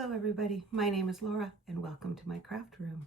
Hello everybody, my name is Laura and welcome to my craft room.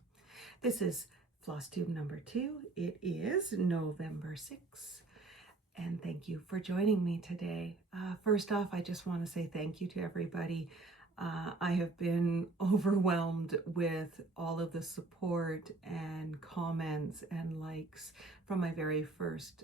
This is Flosstube number 2. It is November 6th and thank you for joining me today. First off, I just want to say thank you to everybody. I have been overwhelmed with all of the support and comments and likes from my very first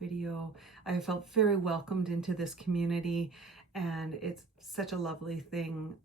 video. I felt very welcomed into this community and it's such a lovely thing.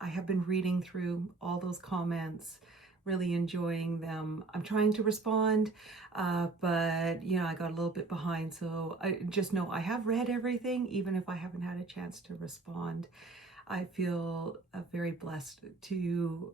I have been reading through all those comments, really enjoying them. I'm trying to respond, but you know, I got a little bit behind, so I just know I have read everything, even if I haven't had a chance to respond. I feel very blessed to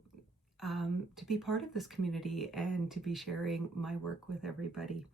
be part of this community and to be sharing my work with everybody.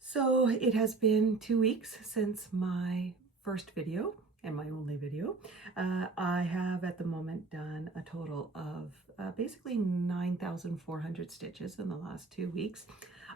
So it has been 2 weeks since my first video and my only video. I have at the moment done a total of basically 9,400 stitches in the last 2 weeks.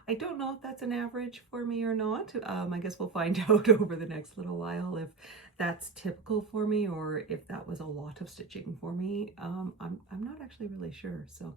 I don't know if that's an average for me or not. I guess we'll find out over the next little while if that's typical for me or if that was a lot of stitching for me. I'm not actually really sure, so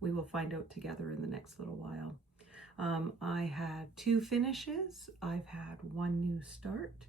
we will find out together in the next little while. I had 2 finishes. I've had 1 new start.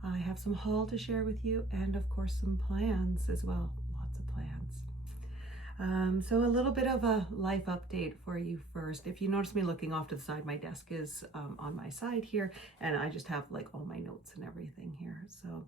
I have some haul to share with you and of course some plans as well, lots of plans. So a little bit of a life update for you first. If you notice me looking off to the side, my desk is on my side here and I just have like all my notes and everything here. So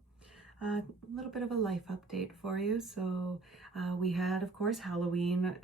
a little bit of a life update for you. So we had, of course, Halloween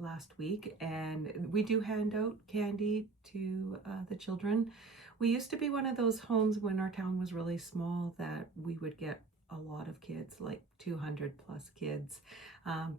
last week, and we do hand out candy to the children. We used to be one of those homes when our town was really small that we would get a lot of kids, like 200 plus kids,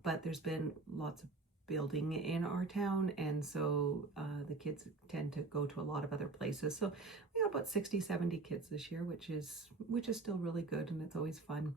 but there's been lots of building in our town, and so the kids tend to go to a lot of other places. So we got about 60-70 kids this year, which is still really good, and it's always fun.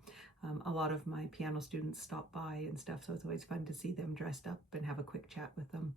A lot of my piano students stop by and stuff, so it's always fun to see them dressed up and have a quick chat with them.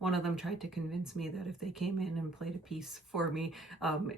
One of them tried to convince me that if they came in and played a piece for me,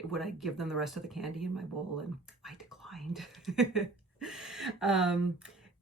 would I give them the rest of the candy in my bowl, and I declined.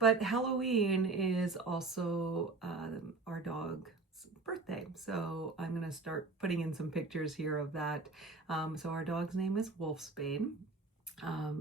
But Halloween is also our dog's birthday, so I'm going to start putting in some pictures here of that. So our dog's name is Wolfsbane.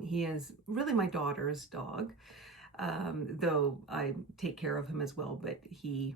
He is really my daughter's dog, though I take care of him as well, but he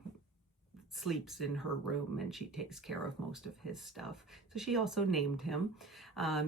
sleeps in her room and she takes care of most of his stuff. So she also named him.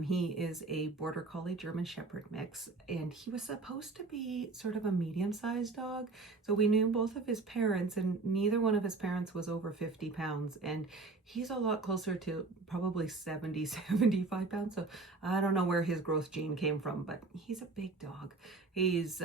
He is a Border Collie German Shepherd mix, and he was supposed to be sort of a medium-sized dog. So we knew both of his parents, and neither one of his parents was over 50 pounds. And he's a lot closer to probably 70, 75 pounds. So I don't know where his growth gene came from, but he's a big dog. He's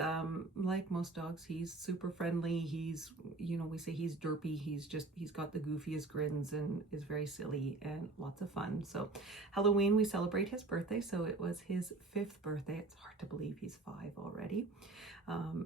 like most dogs, he's super friendly. He's, you know, we say he's derpy. He's got the goofiest grins and is very silly and lots of fun. So Halloween, we celebrate his birthday. So it was his 5th birthday. It's hard to believe he's 5 already.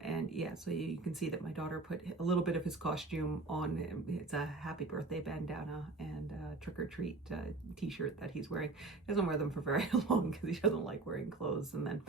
And yeah, so you can see that my daughter put a little bit of his costume on. It's a happy birthday bandana and a trick-or-treat t-shirt that he's wearing. He doesn't wear them for very long because he doesn't like wearing clothes. And then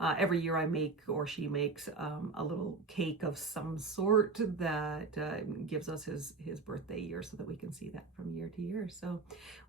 every year I make, or she makes, a little cake of some sort that gives us his birthday year so that we can see that from year to year. So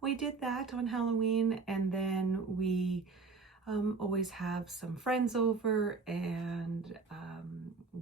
we did that on Halloween, and then we always have some friends over, and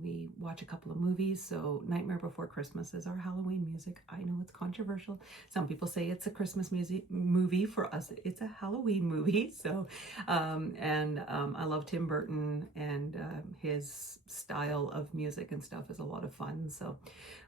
we watch a couple of movies. So Nightmare Before Christmas is our Halloween music. I know it's controversial. Some people say it's a Christmas movie. For us, it's a Halloween movie. So, I love Tim Burton, and his style of music and stuff is a lot of fun. So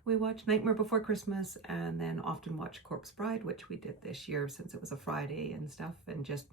we watch Nightmare Before Christmas, and then often watch Corpse Bride, which we did this year since it was a Friday and stuff, and just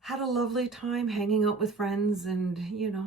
had a lovely time hanging out with friends and, you know,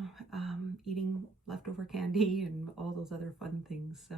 eating leftover candy and all those other fun things. So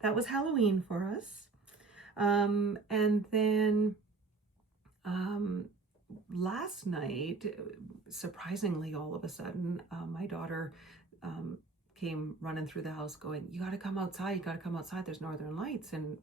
that was Halloween for us. And then last night, surprisingly, all of a sudden, my daughter came running through the house going, "You got to come outside, you got to come outside, there's Northern Lights." And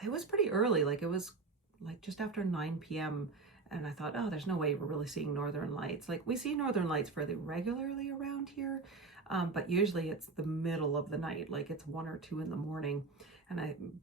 it was pretty early, like it was like just after 9 p.m. And I thought, oh, there's no way we're really seeing Northern Lights. Like, we see Northern Lights fairly regularly around here, But usually it's the middle of the night, like it's 1 or 2 in the morning.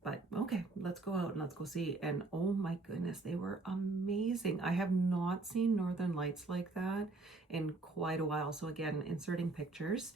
But okay, let's go out and let's go see. And oh my goodness, they were amazing. I have not seen northern lights like that in quite a while. So again, inserting pictures.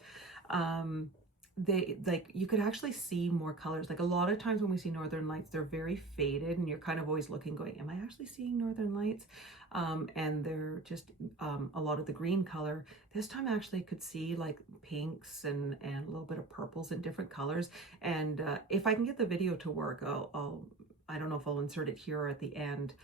They, like, you could actually see more colors. Like a lot of times when we see northern lights, they're very faded and you're kind of always looking going, am I actually seeing northern lights? And they're just a lot of the green color. This time I actually could see like pinks and a little bit of purples and different colors. And if I can get the video to work, I don't know if I'll insert it here or at the end.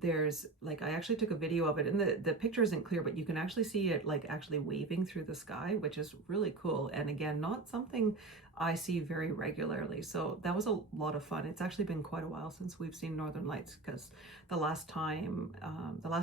There's like, I actually took a video of it, and the picture isn't clear, but you can actually see it like actually waving through the sky, which is really cool. And again, not something I see very regularly. So that was a lot of fun. It's actually been quite a while since we've seen northern lights, because the last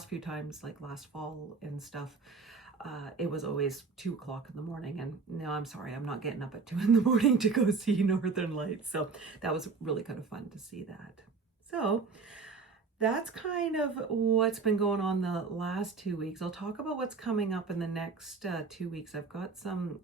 few times, like last fall and stuff, it was always 2 o'clock in the morning, and no, I'm sorry, I'm not getting up at 2 in the morning to go see northern lights. So that was really kind of fun to see that. So that's kind of what's been going on the last 2 weeks. I'll talk about what's coming up in the next 2 weeks. I've got some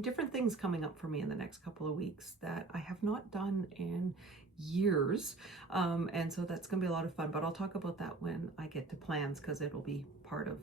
different things coming up for me in the next couple of weeks that I have not done in years. And so that's going to be a lot of fun, but I'll talk about that when I get to plans, because it'll be part of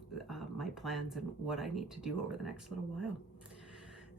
my plans and what I need to do over the next little while.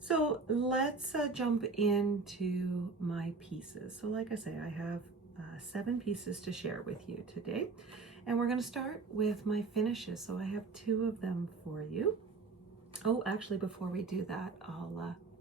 So let's jump into my pieces. So like I say, I have 7 pieces to share with you today, and we're going to start with my finishes. So I have 2 of them for you. Oh, actually, before we do that,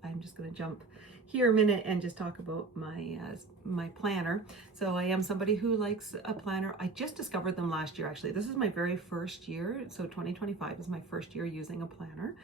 I'm just going to jump here a minute and just talk about my planner. So I am somebody who likes a planner. I just discovered them last year. Actually, this is my very first year. So 2025 is my first year using a planner.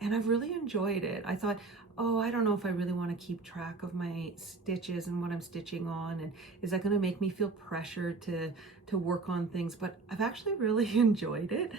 And I've really enjoyed it. I thought, oh, I don't know if I really want to keep track of my stitches and what I'm stitching on, and is that going to make me feel pressure to work on things? But I've actually really enjoyed it.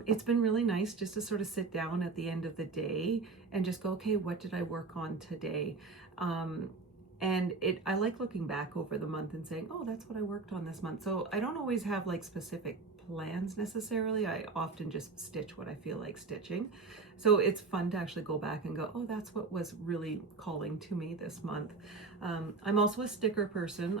It's been really nice just to sort of sit down at the end of the day and just go, okay, what did I work on today? And I like looking back over the month and saying, oh, that's what I worked on this month. So I don't always have like specific plans necessarily. I often just stitch what I feel like stitching. So it's fun to actually go back and go, oh, that's what was really calling to me this month. I'm also a sticker person.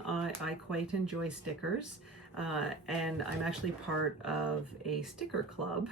I quite enjoy stickers. And I'm actually part of a sticker club.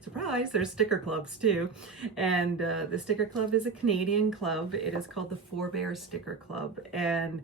Surprise, there's sticker clubs too. And the sticker club is a Canadian club. It is called the Four Bears Sticker Club. And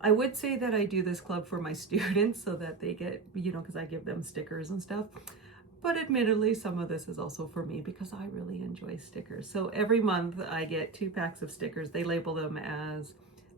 I would say that I do this club for my students so that they get, because I give them stickers and stuff. But admittedly, some of this is also for me because I really enjoy stickers. So every month I get 2 packs of stickers. They label them as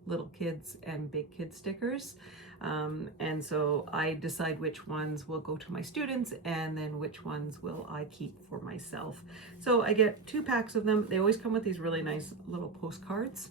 little kids and big kid stickers. And so I decide which ones will go to my students and then which ones will I keep for myself. So I get 2 packs of them. They always come with these really nice little postcards.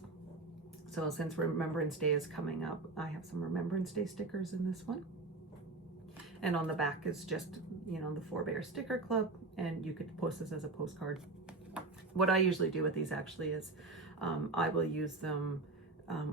So since Remembrance Day is coming up, I have some Remembrance Day stickers in this one. And on the back is just, the Four Bears Sticker Club, and you could post this as a postcard. What I usually do with these actually is I will use them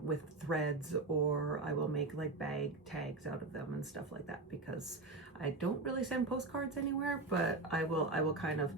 with threads, or I will make like bag tags out of them and stuff like that, because I don't really send postcards anywhere, but I will kind of,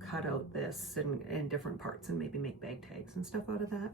cut out this in different parts and maybe make bag tags and stuff out of that.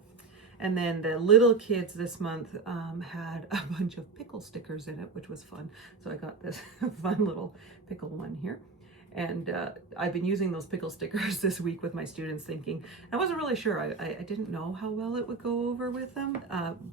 And then the little kids this month had a bunch of pickle stickers in it, which was fun. So I got this fun little pickle one here. And I've been using those pickle stickers this week with my students, thinking, I wasn't really sure. I didn't know how well it would go over with them,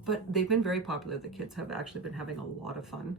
but they've been very popular. The kids have actually been having a lot of fun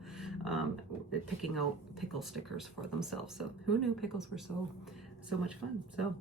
picking out pickle stickers for themselves. So who knew pickles were so much fun? So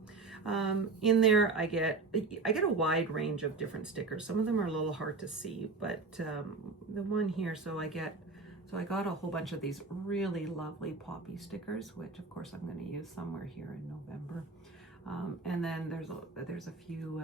in there I get a wide range of different stickers. Some of them are a little hard to see, but the one here, so I got a whole bunch of these really lovely poppy stickers, which of course I'm going to use somewhere here in November. And then there's a few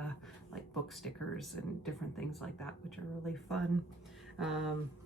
like book stickers and different things like that, which are really fun.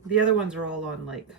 The other ones are all on like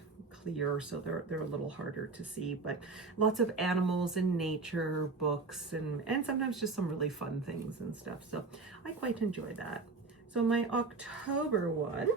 clear, so they're a little harder to see, but lots of animals and nature books, and sometimes just some really fun things and stuff. So I quite enjoy that. So my October one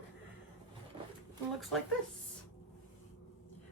looks like this.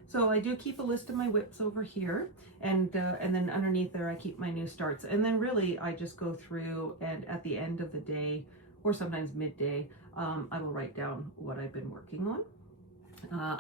So I do keep a list of my whips over here, and then underneath there I keep my new starts. And then really I just go through, and at the end of the day, or sometimes midday, I will write down what I've been working on.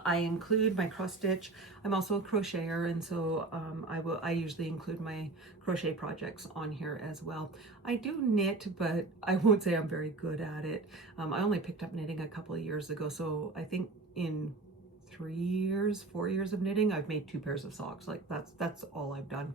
I include my cross stitch. I'm also a crocheter, and so I usually include my crochet projects on here as well. I do knit, but I won't say I'm very good at it. I only picked up knitting a couple of years ago, so I think in 4 years of knitting, I've made 2 pairs of socks. Like that's all I've done.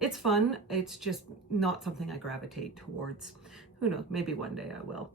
It's fun. It's just not something I gravitate towards. Who knows? Maybe one day I will.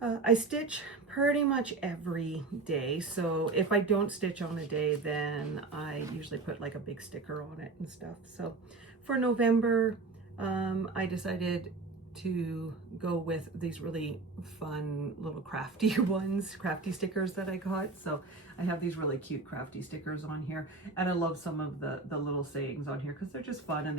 I stitch pretty much every day, so if I don't stitch on a day, then I usually put like a big sticker on it and stuff. So for November, I decided to go with these really fun little crafty ones, crafty stickers that I got. So I have these really cute crafty stickers on here, and I love some of the little sayings on here because they're just fun, and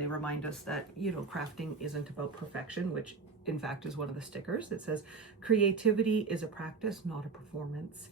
they remind us that, you know, crafting isn't about perfection, which in fact is one of the stickers. It says, creativity is a practice, not a performance.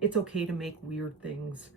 It's okay to make weird things.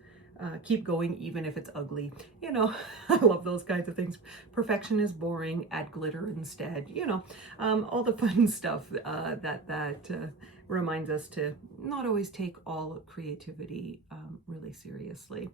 Keep going even if it's ugly. You know, I love those kinds of things. Perfection is boring, add glitter instead. You know, all the fun stuff that reminds us to not always take all creativity really seriously.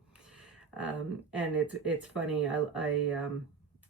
And it's funny,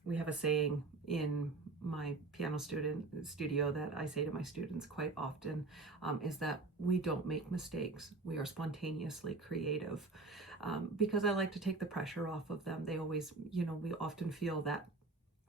we have a saying in my piano studio that I say to my students quite often, is that we don't make mistakes. We are spontaneously creative, because I like to take the pressure off of them. They always, you know, we often feel that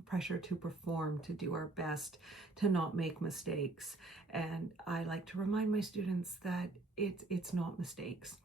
pressure to perform, to do our best, to not make mistakes. And I like to remind my students that it's not mistakes.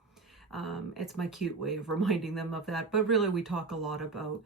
It's my cute way of reminding them of that. But really, we talk a lot about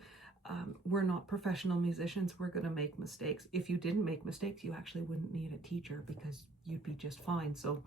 we're not professional musicians. We're going to make mistakes. If you didn't make mistakes, you actually wouldn't need a teacher because you'd be just fine. So,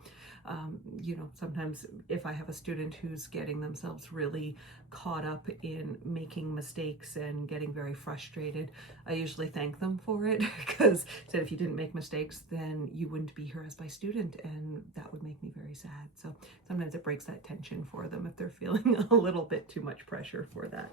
you know, sometimes if I have a student who's getting themselves really caught up in making mistakes and getting very frustrated, I usually thank them for it because said if you didn't make mistakes, then you wouldn't be here as my student, and that would make me very sad. So sometimes it breaks that tension for them if they're feeling a little bit too much pressure for that.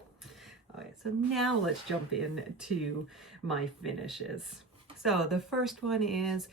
All right, so now let's jump into my finishes. So the first one is,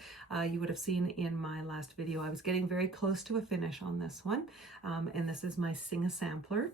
you would have seen in my last video, I was getting very close to a finish on this one. And this is my Sing-a-Sampler.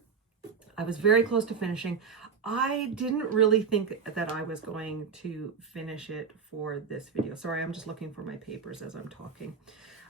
I was very close to finishing. I didn't really think that I was going to finish it for this video. Sorry, I'm just looking for my papers as I'm talking.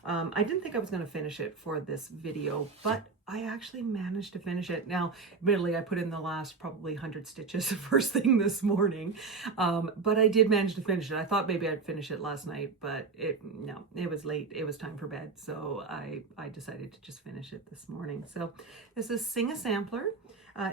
I didn't think I was going to finish it for this video, but I actually managed to finish it. Now, admittedly, I put in the last probably 100 stitches first thing this morning, but I did manage to finish it. I thought maybe I'd finish it last night, but no, it was late. It was time for bed, so I decided to just finish it this morning. So this is Sing-a-Sampler.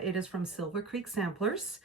It is from Silver Creek Samplers.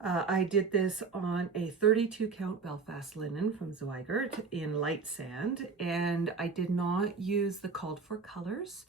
I did this on a 32 count Belfast linen from Zweigart in light sand, and I did not use the called for colors.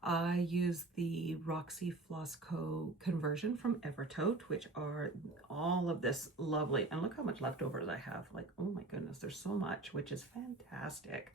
I used the Roxy Floss Co conversion from Evertote, which are all of this lovely, and look how much leftovers I have. Like, oh my goodness, there's so much, which is fantastic.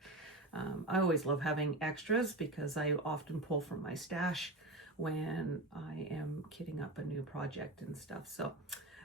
I always love having extras because I often pull from my stash when I am kitting up a new project and stuff. So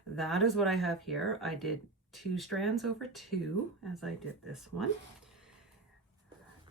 that is what I have here. I did 2 strands over 2 as I did this one.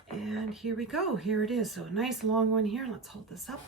And here we go. Here it is. So a nice long one here. Let's hold this up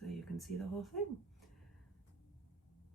so you can see the whole thing.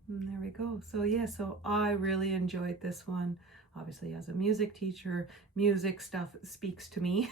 And there we go. So yeah, so I really enjoyed this one. Obviously, as a music teacher, music stuff speaks to me.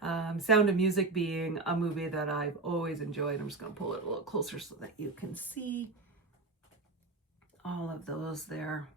Sound of Music being a movie that I've always enjoyed. I'm just going to pull it a little closer so that you can see all of those there.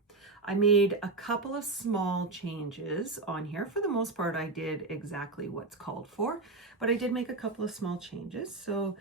I made a couple of small changes on here. For the most part, I did exactly what's called for, but I did make a couple of small changes. So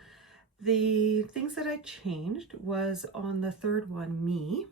the things that I changed was on the third one, Me.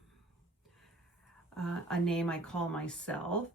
a name I call myself.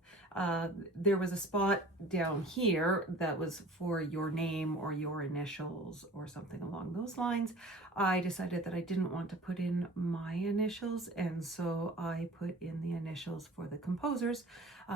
There was a spot down here that was for your name or your initials or something along those lines. I decided that I didn't want to put in my initials, and so I put in the initials for the composers,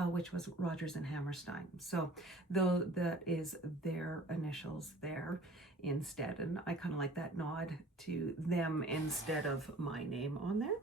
which was Rodgers and Hammerstein. So though that is their initials there instead, and I kind of like that nod to them instead of my name on there.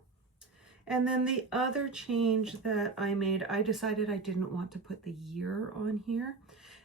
And then the other change that I made, I decided I didn't want to put the year on here.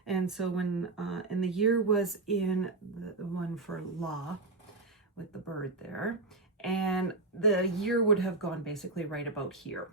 And so when, and the year was in the one for La with the bird there. And the year would have gone basically right about here.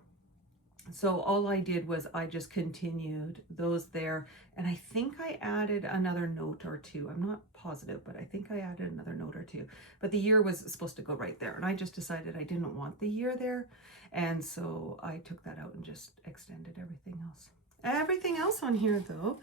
So all I did was I just continued those there. And I think I added another note or two. I'm not positive, but I think I added another note or two. But the year was supposed to go right there. And I just decided I didn't want the year there. And so I took that out and just extended everything else. Everything else on here, though,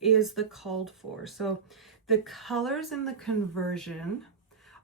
is the called for. So the colors in the conversion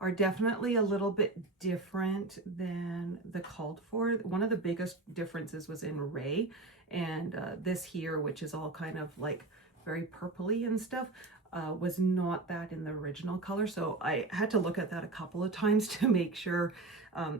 are definitely a little bit different than the called for. One of the biggest differences was in Ray, and this here, which is all kind of like very purpley and stuff, was not that in the original color. So I had to look at that a couple of times to make sure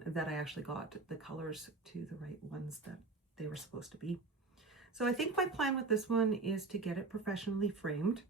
that I actually got the colors to the right ones that they were supposed to be. So I think my plan with this one is to get it professionally framed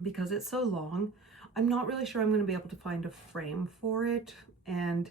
because it's so long. I'm not really sure I'm going to be able to find a frame for it, and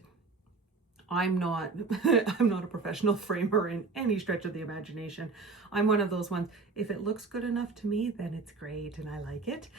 I'm not a professional framer in any stretch of the imagination. I'm one of those ones, if it looks good enough to me, then it's great and I like it.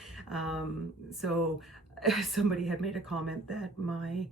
So somebody had made a comment that my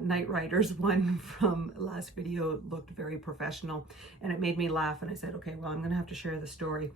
Night Riders one from last video looked very professional, and it made me laugh, and I said, okay, well, I'm gonna have to share the story.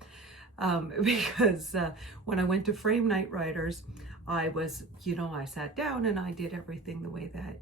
Because when I went to frame Night Riders, I was, I sat down and I did everything the way that,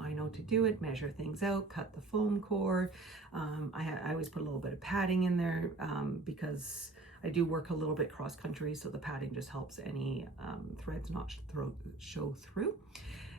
I know to do it, measure things out, cut the foam core. I always put a little bit of padding in there because I do work a little bit cross country, so the padding just helps any threads not show through.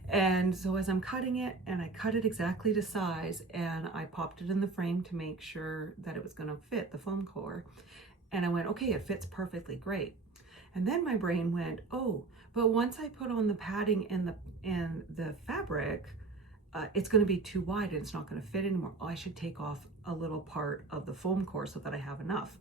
And so as I'm cutting it, and I cut it exactly to size, and I popped it in the frame to make sure that it was going to fit the foam core. And I went, okay, it fits perfectly great. And then my brain went, oh, but once I put on the padding and the fabric, it's going to be too wide and it's not going to fit anymore. Oh, I should take off a little part of the foam core so that I have enough.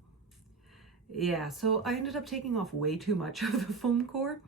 Yeah, so I ended up taking off way too much of the foam core.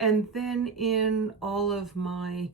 And then in all of my,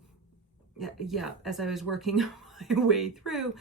as I was working my way through,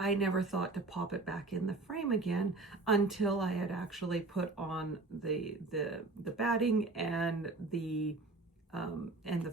I never thought to pop it back in the frame again until I had actually put on the batting and the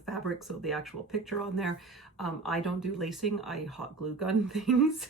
fabric, so the actual picture on there. I don't do lacing, I hot glue gun things.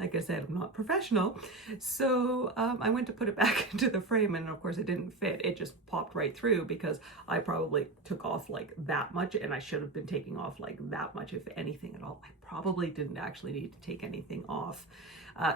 Like I said, I'm not professional. So I went to put it back into the frame, and of course it didn't fit. It just popped right through because I probably took off like that much, and I should have been taking off like that much, if anything at all. I probably didn't actually need to take anything off.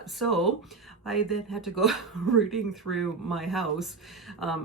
So I then had to go rooting through my house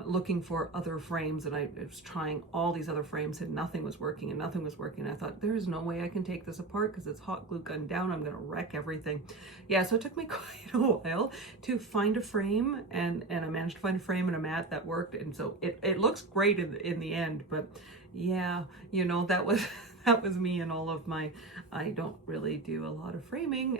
looking for other frames, and I was trying all these other frames and nothing was working and nothing was working. I thought, there's no way I can take this apart because it's hot glue gun down. I'm gonna wreck everything. Yeah, so it took me quite a while to find a frame, and I managed to find a frame and a mat that worked, and so it looks great in the end. But yeah, that was that was me and all of my, I don't really do a lot of framing,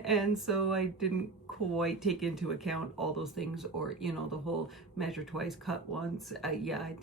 and so I didn't quite take into account all those things, or the whole measure twice, cut once. I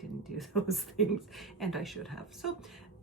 didn't do those things, and I should have. So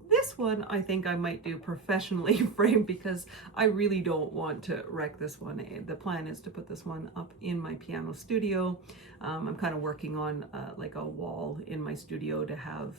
this one I think I might do professionally framed because I really don't want to wreck this one. The plan is to put this one up in my piano studio. I'm kind of working on like a wall in my studio to have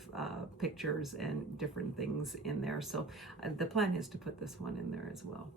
pictures and different things in there. So the plan is to put this one in there as well.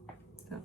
So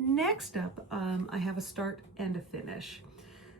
next up, I have a start and a finish.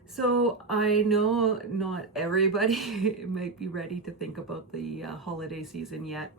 So I know not everybody might be ready to think about the holiday season yet.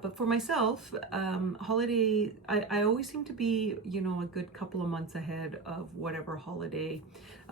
But for myself, holiday, I always seem to be, a good couple of months ahead of whatever holiday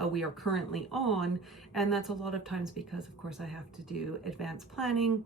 we are currently on. And that's a lot of times because, of course, I have to do advanced planning.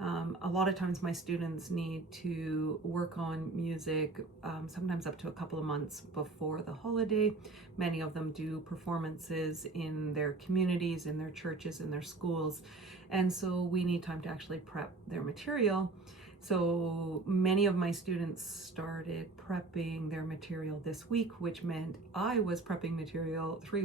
A lot of times my students need to work on music, sometimes up to a couple of months before the holiday. Many of them do performances in their communities, in their churches, in their schools. And so we need time to actually prep their material. So many of my students started prepping their material this week, which meant I was prepping material 3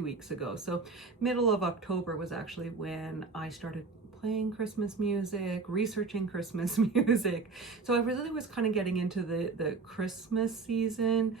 weeks ago. So middle of October was actually when I started playing Christmas music, researching Christmas music. So I really was kind of getting into the Christmas season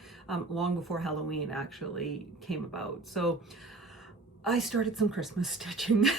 long before Halloween actually came about. So I started some Christmas stitching.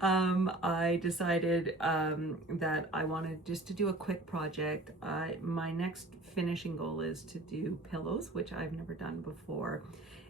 I decided that I wanted just to do a quick project. My next finishing goal is to do pillows, which I've never done before.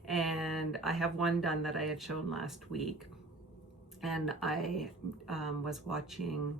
And I have one done that I had shown last week. And I was watching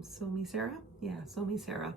Somi Sarah,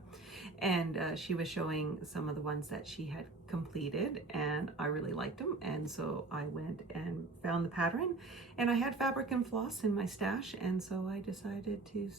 and she was showing some of the ones that she had completed, and I really liked them, and so I went and found the pattern, and I had fabric and floss in my stash, and so I decided to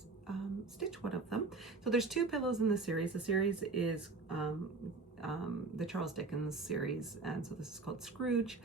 stitch one of them. So there's 2 pillows in the series. The series is the Charles Dickens series, and so this is called Scrooge,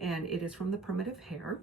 and it is from the primitive Hare.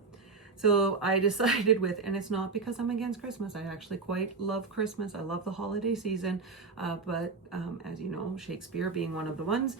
So I decided with, and it's not because I'm against Christmas, I actually quite love Christmas, I love the holiday season, but as you know, Shakespeare being one of the ones,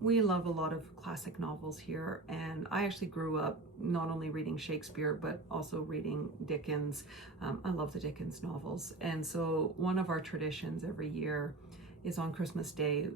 we love a lot of classic novels here, and I actually grew up not only reading Shakespeare, but also reading Dickens. I love the Dickens novels, and so one of our traditions every year is on Christmas Day.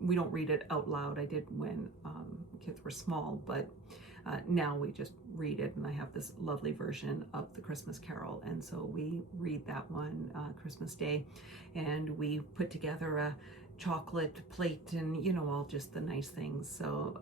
We don't read it out loud. I did when kids were small, but now we just read it, and I have this lovely version of the Christmas Carol, and so we read that one Christmas Day, and we put together a chocolate plate and all just the nice things. So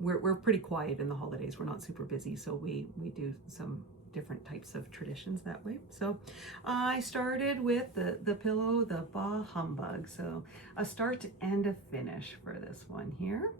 we're pretty quiet in the holidays. We're not super busy, so we do some different types of traditions that way. So I started with the pillow, the Bah Humbug. So a start and a finish for this one here.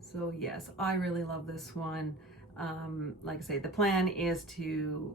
So yes, I really love this one. Like I say, the plan is to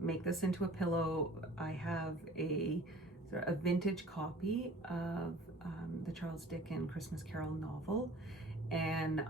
make this into a pillow. I have a vintage copy of the Charles Dickens Christmas Carol novel, and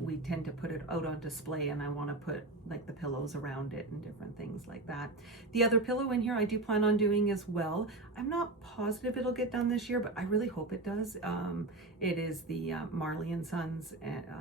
we tend to put it out on display, and I want to put like the pillows around it and different things like that. The other pillow in here I do plan on doing as well. I'm not positive it'll get done this year, but I really hope it does. It is the Marley and Sons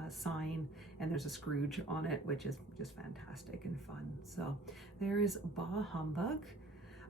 sign, and there's a Scrooge on it, which is just fantastic and fun. So there is Bah Humbug.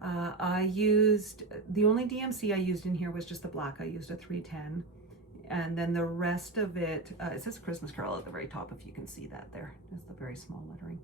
I used, the only DMC I used in here was just the black. I used a 310. And then the rest of it, it says Christmas Carol at the very top, if you can see that there. Just the very small lettering.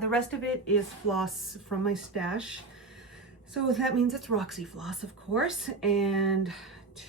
The rest of it is floss from my stash. So that means it's Roxy floss, of course. And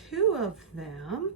2 of them,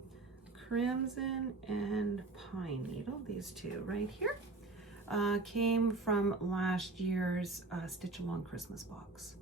Crimson and Pine Needle, these 2 right here, came from last year's Stitch Along Christmas box.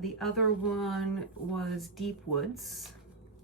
The other one was Deep Woods.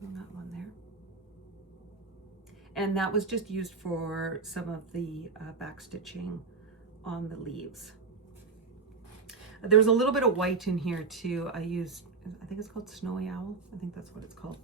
That one there, and that was just used for some of the back stitching on the leaves. There was a little bit of white in here too. I used, I think it's called Snowy Owl, I think that's what it's called,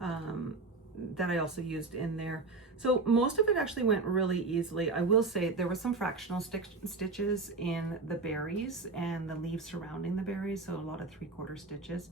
that I also used in there. So most of it actually went really easily. I will say there were some fractional stitches in the berries and the leaves surrounding the berries, so a lot of 3/4 stitches.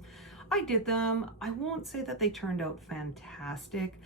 I did them. I won't say that they turned out fantastic,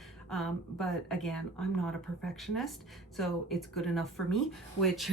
but again, I'm not a perfectionist, so it's good enough for me, which,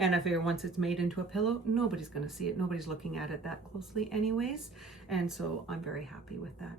and I figure once it's made into a pillow, nobody's gonna see it. Nobody's looking at it that closely anyways, and so I'm very happy with that.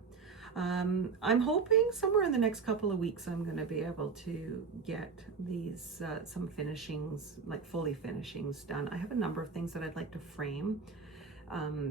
I'm hoping somewhere in the next couple of weeks I'm going to be able to get these some finishings, like fully finishings done. I have a number of things that I'd like to frame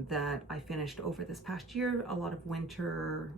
that I finished over this past year. A lot of winter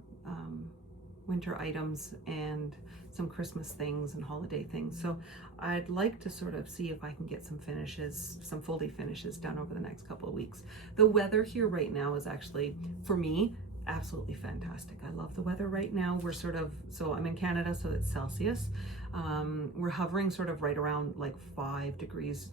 winter items and some Christmas things and holiday things. So I'd like to sort of see if I can get some finishes, some foldy finishes done over the next couple of weeks. The weather here right now is actually, for me, absolutely fantastic. I love the weather right now. We're sort of, so I'm in Canada, so it's Celsius. We're hovering sort of right around like 5 degrees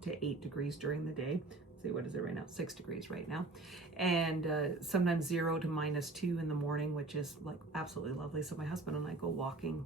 to 8 degrees during the day. See, what is it right now? 6 degrees right now. And sometimes 0 to -2 in the morning, which is like absolutely lovely. So my husband and I go walking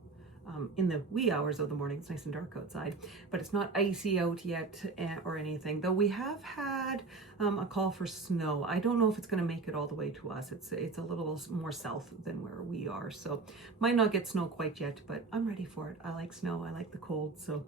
in the wee hours of the morning. It's nice and dark outside, but it's not icy out yet or anything, though we have had a call for snow. I don't know if it's going to make it all the way to us. It's a little more south than where we are, so might not get snow quite yet, but I'm ready for it. I like snow, I like the cold, so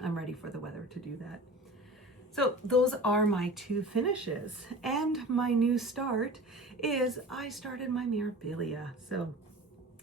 I'm ready for the weather to do that. So those are my 2 finishes, and my new start is I started my Mirabilia. So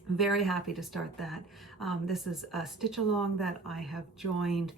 very happy to start that. This is a stitch along that I have joined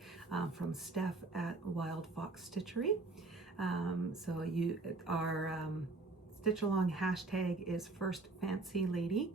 from Steph at Wild Fox Stitchery. So our stitch along hashtag is First Fancy Lady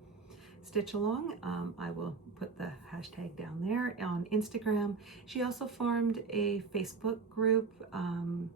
Stitch Along. I will put the hashtag down there on Instagram. She also formed a Facebook group. I'm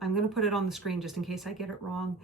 going to put it on the screen just in case I get it wrong.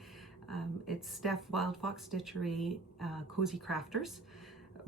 It's Steph Wild Fox Stitchery Cozy Crafters,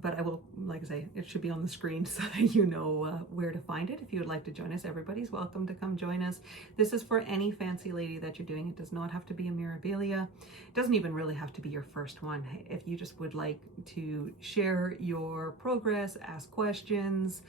but I will, like I say, it should be on the screen so that you know where to find it. If you would like to join us, everybody's welcome to come join us. This is for any fancy lady that you're doing. It does not have to be a Mirabilia. It doesn't even really have to be your first one. If you just would like to share your progress, ask questions,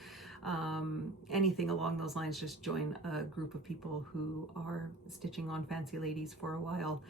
anything along those lines, just join a group of people who are stitching on fancy ladies for a while.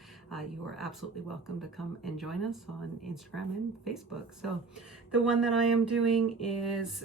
You are absolutely welcome to come and join us on Instagram and Facebook. So the one that I am doing is,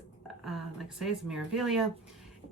like I say, it's Mirabillia,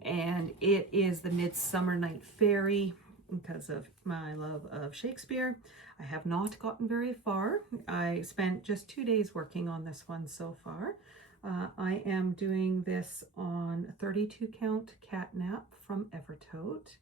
and it is the Midsummer Night Fairy because of my love of Shakespeare. I have not gotten very far. I spent just 2 days working on this one so far. I am doing this on 32 count catnap from Evertote.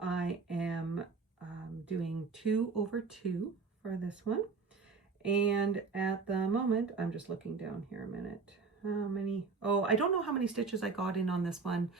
I am doing 2 over 2 for this one. And at the moment, I'm just looking down here a minute. How many? Oh, I don't know how many stitches I got in on this one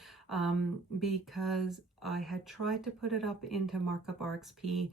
because I had tried to put it up into Markup RXP,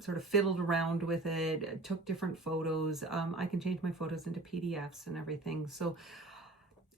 sort of fiddled around with it, took different photos. I can change my photos into PDFs and everything. So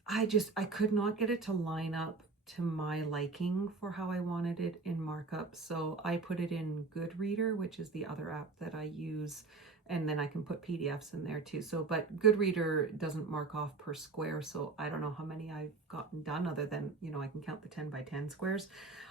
I could not get it to line up to my liking for how I wanted it in Markup. So I put it in Goodreader, which is the other app that I use. And then I can put PDFs in there too. So, but Goodreader doesn't mark off per square. So I don't know how many I've gotten done other than, you know, I can count the 10 by 10 squares.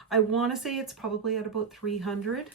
I want to say it's probably at about 300.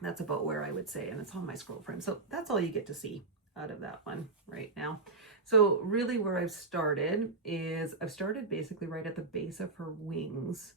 That's about where I would say, and it's on my scroll frame. So that's all you get to see out of that one right now. So really where I've started is I've started basically right at the base of her wings,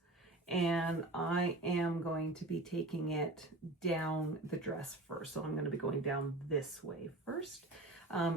and I am going to be taking it down the dress first. So I'm going to be going down this way first.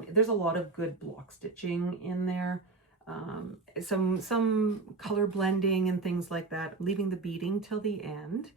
There's a lot of good block stitching in there. Some color blending and things like that, leaving the beading till the end.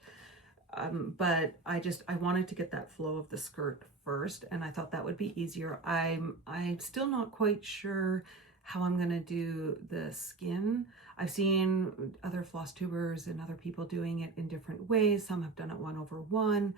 But I wanted to get that flow of the skirt first, and I thought that would be easier. I'm still not quite sure how I'm gonna do the skin. I've seen other floss tubers and other people doing it in different ways. Some have done it 1 over 1.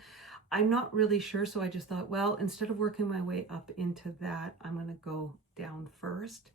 I'm not really sure, so I just thought, well, instead of working my way up into that, I'm gonna go down first.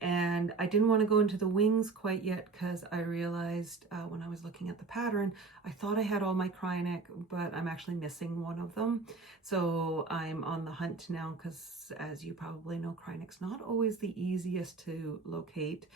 And I didn't want to go into the wings quite yet because I realized when I was looking at the pattern, I thought I had all my Kryonic, but I'm actually missing one of them. So I'm on the hunt now because, as you probably know, Kryonic's not always the easiest to locate.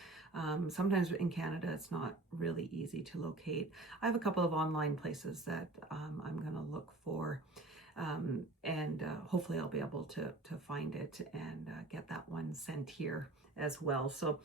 Sometimes in Canada, it's not really easy to locate. I have a couple of online places that I'm going to look for. And hopefully I'll be able to find it and get that one sent here as well. So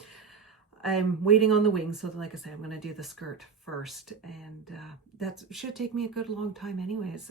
I'm waiting on the wings. So like I said, I'm going to do the skirt first, and that should take me a good long time anyways.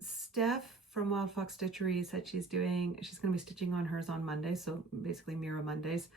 Steph from Wild Fox Stitchery said she's going to be stitching on hers on Monday. So basically Mira Mondays.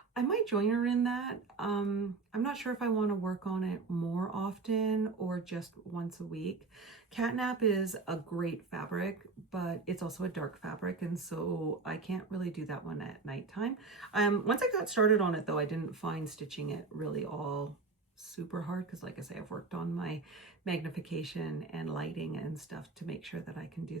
I might join her in that. I'm not sure if I want to work on it more often or just once a week. Catnap is a great fabric, but it's also a dark fabric, and so I can't really do that one at nighttime. Once I got started on it though, I didn't find stitching it really all super hard because, like I say, I've worked on my magnification and lighting and stuff to make sure that I can do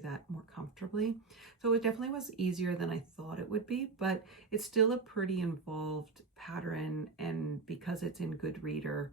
that more comfortably. So it definitely was easier than I thought it would be, but it's still a pretty involved pattern, and because it's in Goodreader,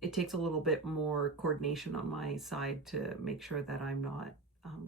it takes a little bit more coordination on my side to make sure that I'm not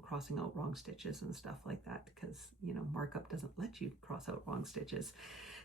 crossing out wrong stitches and stuff like that, because, you know, markup doesn't let you cross out wrong stitches.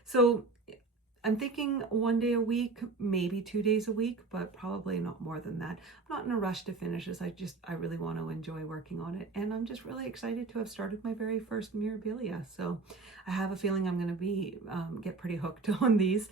So I'm thinking 1 day a week, maybe 2 days a week, but probably not more than that. I'm not in a rush to finish this. I really want to enjoy working on it. And I'm just really excited to have started my very first Mirabilia. So I have a feeling I'm going to be, get pretty hooked on these.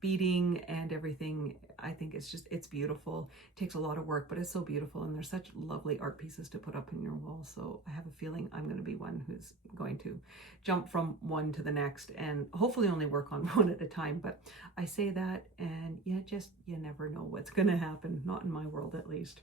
Beading and everything, I think it's beautiful. It takes a lot of work, but it's so beautiful. And they're such lovely art pieces to put up in your wall. So I have a feeling I'm going to be one who's going to jump from one to the next and hopefully only work on one at a time. But I say that, and you never know what's going to happen, not in my world at least.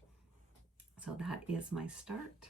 So that is my start.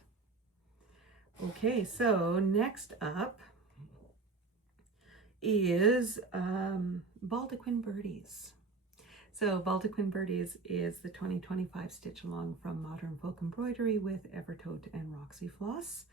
Okay, so next up is Baldaquin Birdies. So Baldaquin Birdies is the 2025 stitch along from Modern Folk Embroidery with Evertote and Roxy Floss.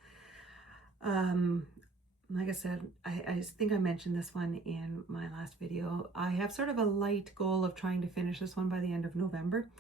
Like I said, I think I mentioned this one in my last video. I have sort of a light goal of trying to finish this one by the end of November.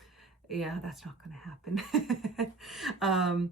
Yeah, that's not going to happen.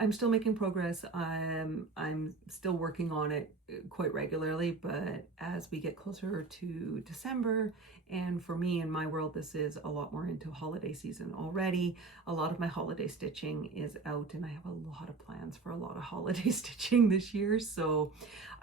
I'm still making progress. I'm still working on it quite regularly, but as we get closer to December, and for me in my world, this is a lot more into holiday season already. A lot of my holiday stitching is out, and I have a lot of plans for a lot of holiday stitching this year. So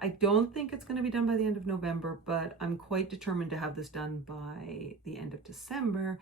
I don't think it's going to be done by the end of November, but I'm quite determined to have this done by the end of December.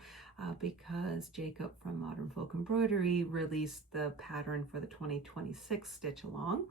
Because Jacob from Modern Folk Embroidery released the pattern for the 2026 stitch along,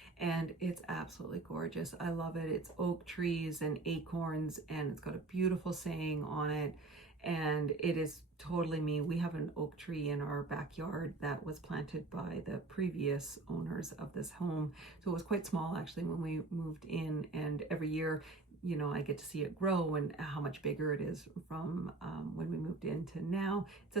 and it's absolutely gorgeous. I love it. It's oak trees and acorns, and it's got a beautiful saying on it, and it is totally me. We have an oak tree in our backyard that was planted by the previous owners of this home, so it was quite small actually when we moved in, and every year, you know, I get to see it grow and how much bigger it is from when we moved in to now. It's a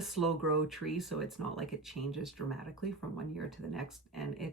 slow grow tree, so it's not like it changes dramatically from one year to the next. And I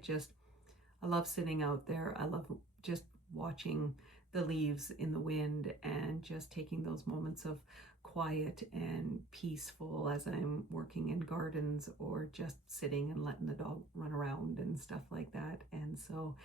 love sitting out there. I love just watching the leaves in the wind and just taking those moments of quiet and peaceful as I'm working in gardens or just sitting and letting the dog run around and stuff like that. And so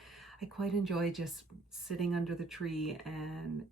I quite enjoy just sitting under the tree and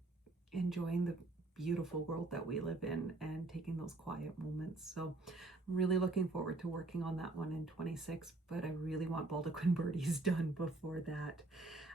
enjoying the beautiful world that we live in and taking those quiet moments. So I'm really looking forward to working on that one in 26, but I really want Baldaquin Birdies done before that.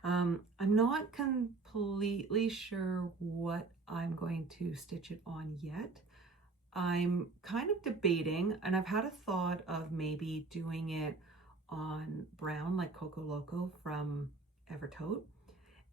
I'm not completely sure what I'm going to stitch it on yet. I'm kind of debating, and I've had a thought of maybe doing it on brown like Coco Loco from Evertote,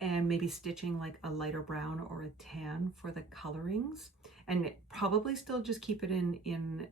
and maybe stitching like a lighter brown or a tan for the colorings, and probably still just keep it in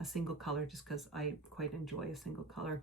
a single color, just because I quite enjoy a single color.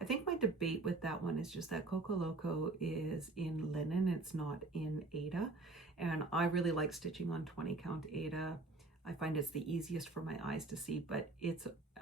I think my debate with that one is just that Coco Loco is in linen, it's not in Aida, and I really like stitching on 20 count Aida. I find it's the easiest for my eyes to see, but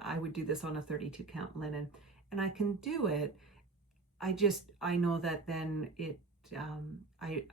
I would do this on a 32 count linen, and I can do it. I know that then I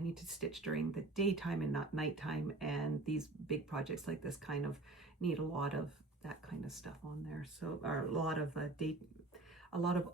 need to stitch during the daytime and not nighttime, and these big projects like this kind of need a lot of that kind of stuff on there. So, or a lot of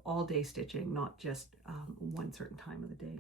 all day stitching, not just one certain time of the day.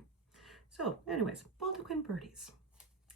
So anyways, Baldaquin Birdies.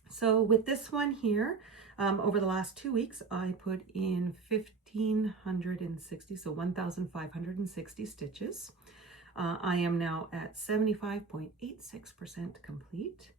So with this one here, over the last 2 weeks, I put in 1,560, so 1,560 stitches. I am now at 75.86% complete.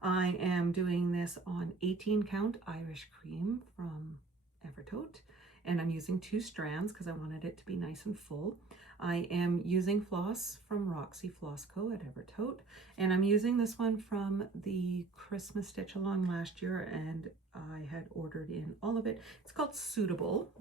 I am doing this on 18 count Irish cream from Evertote, and I'm using 2 strands because I wanted it to be nice and full. I am using floss from Roxy Floss Co. at Evertote, and I'm using this one from the Christmas stitch along last year, and I had ordered in all of it. It's called Suitable,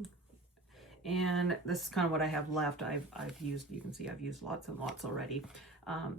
and this is kind of what I have left. I've used, you can see I've used lots and lots already.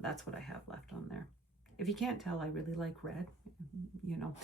That's what I have left on there. If you can't tell, I really like red, you know.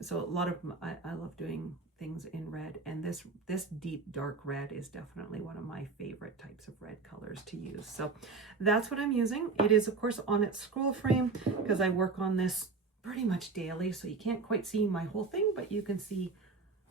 So a lot of, I love doing things in red, and this deep dark red is definitely one of my favorite types of red colors to use. So that's what I'm using. It is of course on its scroll frame because I work on this pretty much daily, so you can't quite see my whole thing, but you can see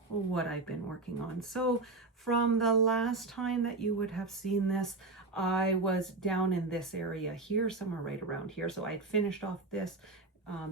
what I've been working on. So from the last time that you would have seen this, I was down in this area here, somewhere right around here. So I finished off this.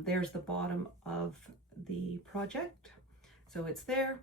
There's the bottom of the project. So it's there.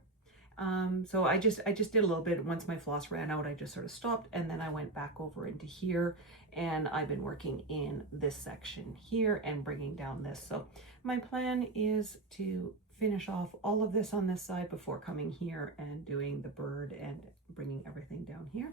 So I just did a little bit. Once my floss ran out, I just sort of stopped, and then I went back over into here, and I've been working in this section here and bringing down this. So my plan is to finish off all of this on this side before coming here and doing the bird and bringing everything down here.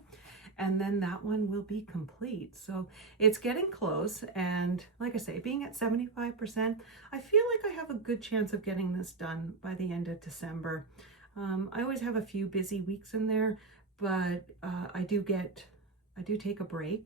And then that one will be complete. So it's getting close. And like I say, being at 75%, I feel like I have a good chance of getting this done by the end of December. I always have a few busy weeks in there, but I do take a break.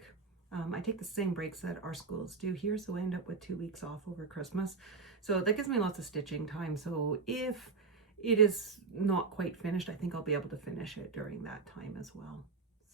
I take the same breaks that our schools do here, so I end up with 2 weeks off over Christmas. So that gives me lots of stitching time. So if it is not quite finished, I think I'll be able to finish it during that time as well.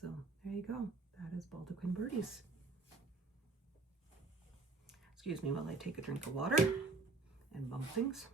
So there you go. That is Baldaquin Birdies. Excuse me while I take a drink of water and bump things.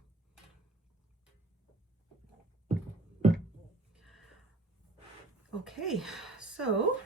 Okay, so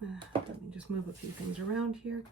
let me just move a few things around here.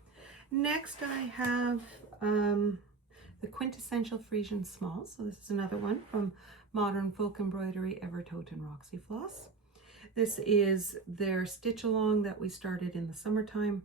Next I have the Quintessential Friesen Smalls. So this is another one from Modern Folk Embroidery, Evertote, and Roxy Floss. This is their stitch along that we started in the summertime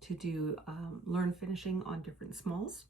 to do learn finishing on different smalls.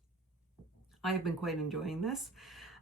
I have been quite enjoying this.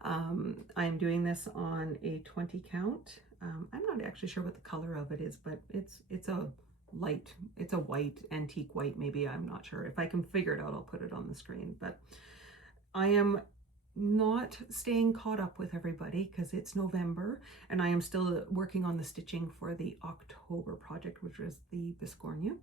I am doing this on a 20 count. I'm not actually sure what the color of it is, but it's a light, it's a white, antique white maybe, I'm not sure. If I can figure it out, I'll put it on the screen. But I am not staying caught up with everybody because it's November, and I am still working on the stitching for the October project, which was the Biscornu.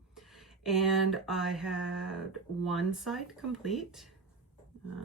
And I had one side complete. Sorry,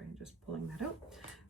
I'm just pulling that out.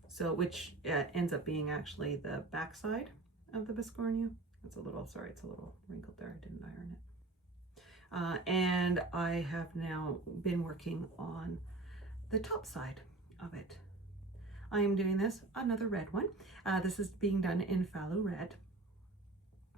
So which ends up being actually the back side of the Biscornu. It's a little, sorry, it's a little wrinkled there. I didn't iron it. And I have now been working on the top side of it. I am doing this, another red one. This is being done in Fallow Red.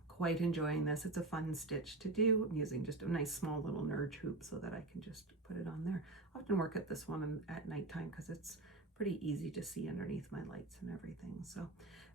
Quite enjoying this. It's a fun stitch to do. I'm using just a nice small little nurge hoop so that I can just put it on there. I often work at this one at nighttime because it's pretty easy to see underneath my lights and everything. So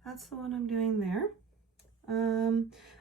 that's the one I'm doing there.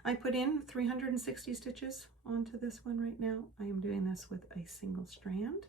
I put in 360 stitches onto this one right now. I am doing this with a single strand.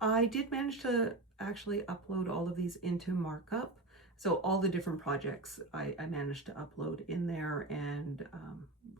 I did manage to actually upload all of these into markup. So all the different projects I managed to upload in there and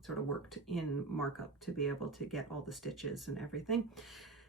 sort of worked in markup to be able to get all the stitches and everything.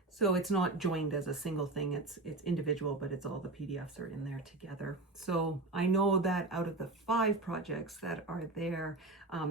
So it's not joined as a single thing, it's individual, but it's all the PDFs are in there together. So I know that out of the 5 projects that are there,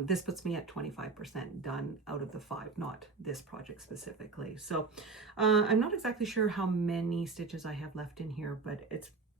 this puts me at 25% done out of the 5, not this project specifically. So I'm not exactly sure how many stitches I have left in here, but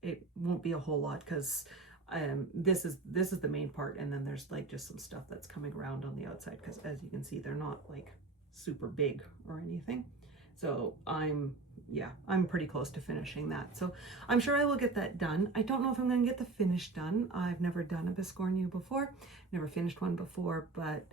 it won't be a whole lot because this is the main part, and then there's like just some stuff that's coming around on the outside because as you can see, they're not like super big or anything. So I'm pretty close to finishing that. So I'm sure I will get that done. I don't know if I'm going to get the finish done. I've never done a Biscornu before, never finished one before, but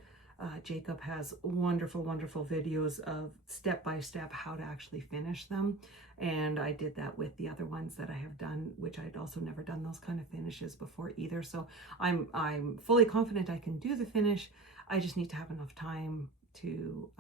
Jacob has wonderful, wonderful videos of step-by-step how to actually finish them. And I did that with the other ones that I have done, which I'd also never done those kind of finishes before either. So I'm fully confident I can do the finish. I just need to have enough time to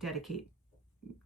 dedicate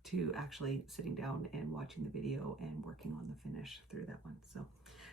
to actually sitting down and watching the video and working on the finish through that one. So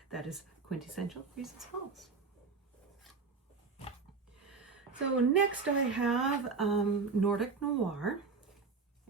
that is Quintessential Friesen Smalls. So next I have Nordic Noir,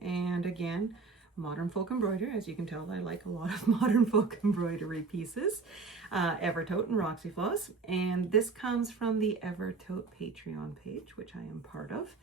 and again, modern folk embroidery. As you can tell, I like a lot of modern folk embroidery pieces. Evertote and Roxy Floss, and this comes from the Evertote Patreon page, which I am part of.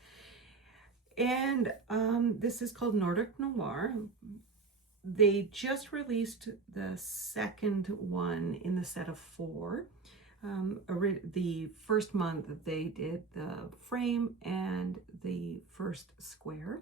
And this is called Nordic Noir. They just released the second one in the set of 4. The first month they did the frame and the first square,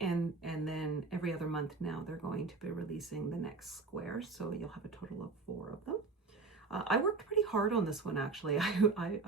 and then every other month now they're going to be releasing the next square, so you'll have a total of 4 of them. I worked pretty hard on this one, actually. I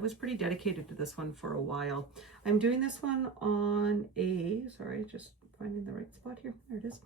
was pretty dedicated to this one for a while. I'm doing this one on a, sorry, just finding the right spot here. There it is.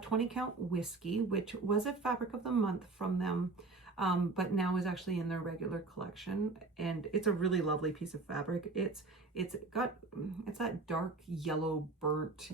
20 count whiskey, which was a fabric of the month from them, but now is actually in their regular collection. And it's a really lovely piece of fabric. It's that dark yellow, burnt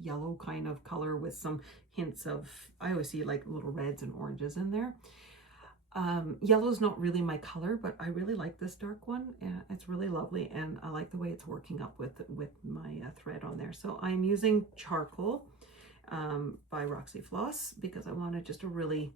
yellow kind of color with some hints of, I always see like little reds and oranges in there. Yellow's not really my color, but I really like this dark one. It's really lovely, and I like the way it's working up with my thread on there. So I'm using charcoal by Roxy Floss because I wanted just a really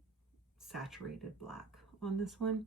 saturated black on this one.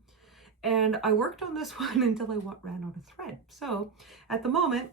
And I worked on this one until I ran out of thread. So at the moment,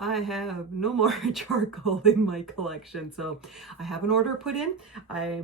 I have no more charcoal in my collection. So I have an order put in,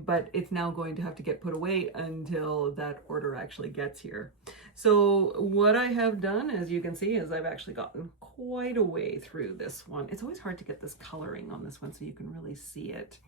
but it's now going to have to get put away until that order actually gets here. So what I have done, as you can see, is I've actually gotten quite a way through this one. It's always hard to get this coloring on this one so you can really see it.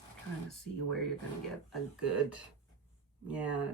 I'm trying to see where you're going to get a good, yeah,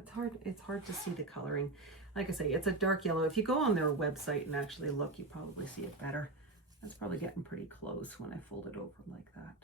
it's hard to see the coloring. Like I say, it's a dark yellow. If you go on their website and actually look, you probably see it better. That's probably getting pretty close when I fold it over like that.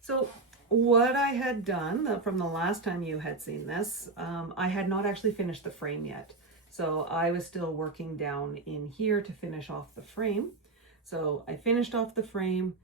So what I had done from the last time you had seen this, I had not actually finished the frame yet. So I was still working down in here to finish off the frame. So I finished off the frame,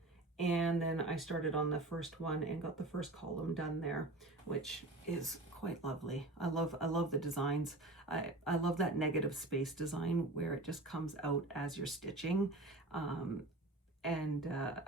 and then I started on the first one and got the first column done there, which is quite lovely. I love the designs. I love that negative space design where it just comes out as you're stitching.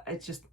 It's just,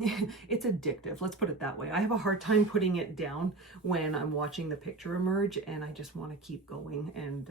it's addictive. Let's put it that way. I have a hard time putting it down when I'm watching the picture emerge, and I just want to keep going and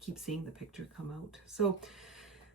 keep seeing the picture come out. So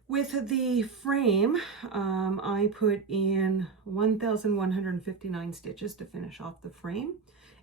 with the frame, I put in 1,159 stitches to finish off the frame,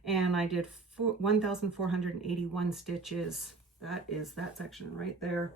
and I did 1,481 stitches. That is that section right there.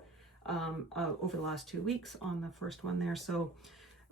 Over the last 2 weeks on the first one there. So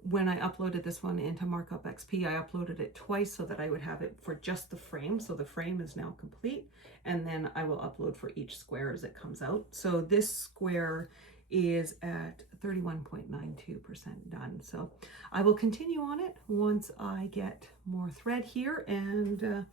when I uploaded this one into Markup XP, I uploaded it twice so that I would have it for just the frame. So the frame is now complete, and then I will upload for each square as it comes out. So this square is at 31.92% done. So I will continue on it once I get more thread here, and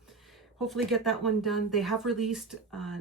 hopefully get that one done. They have released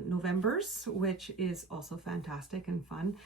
November's, which is also fantastic and fun.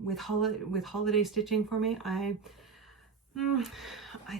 With holiday stitching for me, I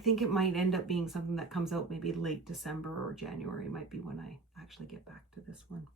think it might end up being something that comes out maybe late December or January might be when I actually get back to this one.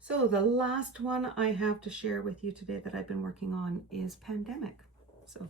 So the last one I have to share with you today that I've been working on is Pandemic. So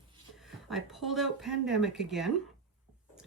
I pulled out Pandemic again,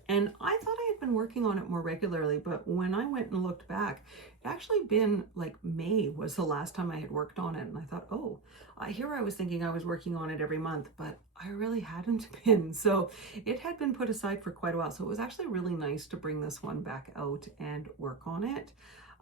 and I thought I had been working on it more regularly, but when I went and looked back, it actually been like May was the last time I had worked on it. And I thought, oh, here I was thinking I was working on it every month, but I really hadn't been. So it had been put aside for quite a while. So it was actually really nice to bring this one back out and work on it.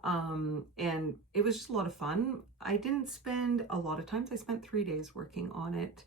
And it was just a lot of fun. I didn't spend a lot of time. I spent 3 days working on it.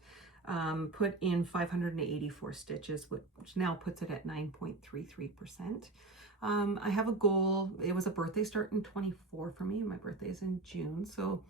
Put in 584 stitches, which now puts it at 9.33%. I have a goal. It was a birthday start in 24 for me, and my birthday is in June. So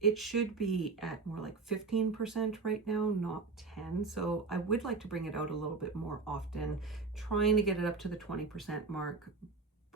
it should be at more like 15% right now, not 10. So I would like to bring it out a little bit more often, trying to get it up to the 20% mark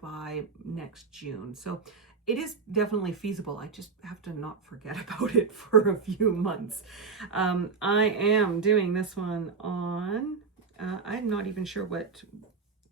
by next June. So it is definitely feasible. I just have to not forget about it for a few months. I am doing this one on, I'm not even sure what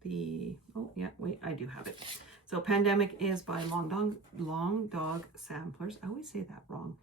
the, oh yeah, wait, I do have it. So Pandemic is by Long Dog Samplers. I always say that wrong.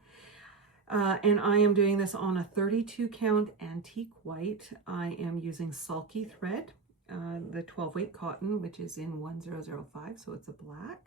And I am doing this on a 32 count antique white. I am using sulky thread, the 12 weight cotton, which is in 1005, so it's a black.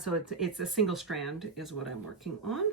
So it's a single strand is what I'm working on.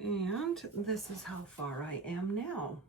And this is how far I am now.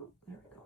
Oh, there we go.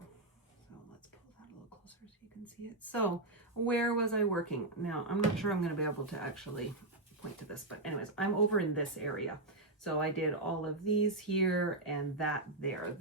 So let's pull that a little closer so you can see it. So where was I working? Now, I'm not sure I'm going to be able to actually point to this, but anyways, I'm over in this area. So I did all of these here and that there.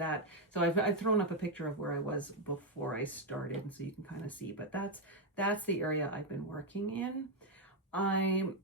So I've thrown up a picture of where I was before I started, so you can kind of see. But that's the area I've been working in. I'm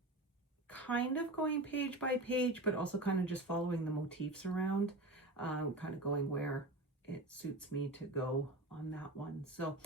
kind of going page by page, but also kind of just following the motifs around, kind of going where it suits me to go on that one. So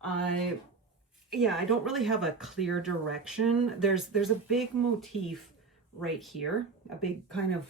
I don't really have a clear direction. There's a big motif right here, a big kind of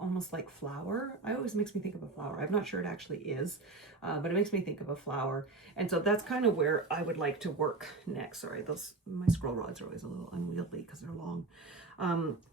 almost like flower. It always makes me think of a flower. I'm not sure it actually is, but it makes me think of a flower. And so that's kind of where I would like to work next. Sorry, my scroll rods are always a little unwieldy because they're long.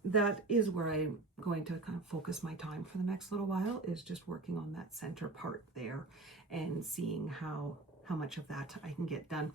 That is where I'm going to kind of focus my time for the next little while, is just working on that center part there and seeing how much of that I can get done.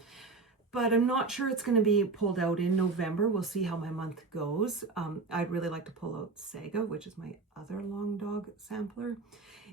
But I'm not sure it's going to be pulled out in November. We'll see how my month goes. I'd really like to pull out Saga, which is my other Long Dog sampler,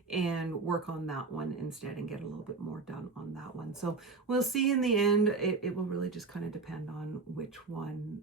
and work on that one instead and get a little bit more done on that one. So we'll see in the end. It will really just kind of depend on which one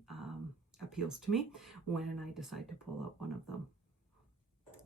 appeals to me when I decide to pull out one of them.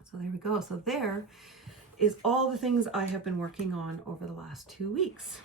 So there we go. So there is all the things I have been working on over the last 2 weeks.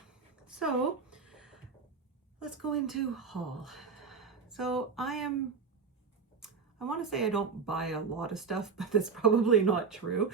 So let's go into haul. So I want to say I don't buy a lot of stuff, but that's probably not true.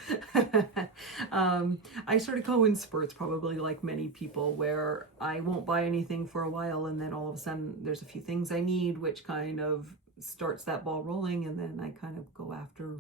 I sort of go in spurts, probably like many people, where I won't buy anything for a while and then all of a sudden there's a few things I need, which kind of starts that ball rolling, and then I kind of go after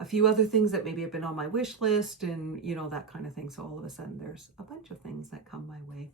a few other things that maybe have been on my wish list and that kind of thing. So all of a sudden there's a bunch of things that come my way.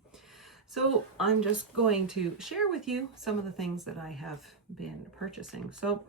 So I'm just going to share with you some of the things that I have been purchasing. So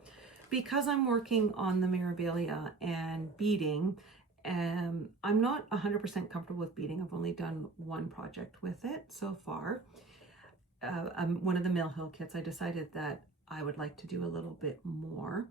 because I'm working on the Mirabilia and beading, I'm not 100% comfortable with beading. I've only done one project with it so far. One of the Mill Hill kits, I decided that I would like to do a little bit more,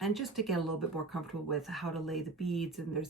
and just to get a little bit more comfortable with how to lay the beads. And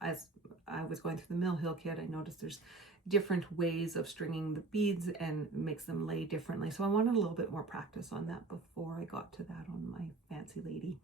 as I was going through the Mill Hill kit, I noticed there's different ways of stringing the beads and makes them lay differently. So I wanted a little bit more practice on that before I got to that on my fancy lady.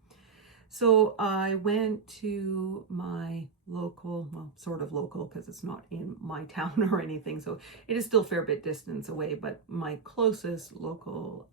So I went to my local, well, sort of local, because it's not in my town or anything, so it is still a fair bit distance away, but my closest local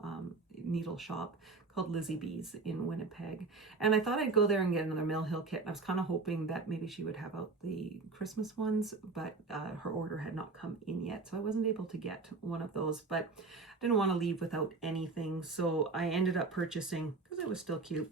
needle shop called Lizzie Bees in Winnipeg. And I thought I'd go there and get another Mill Hill kit. I was kind of hoping that maybe she would have out the Christmas ones, but her order had not come in yet, so I wasn't able to get one of those. But I didn't want to leave without anything, so I ended up purchasing, because it was still cute,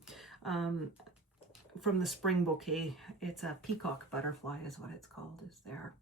from the Spring Bouquet. It's a peacock butterfly is what it's called, is there.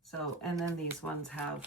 So, and then these ones have,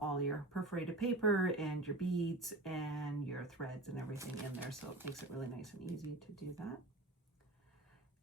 all your perforated paper and your beads and your threads and everything in there. So it makes it really nice and easy to do that.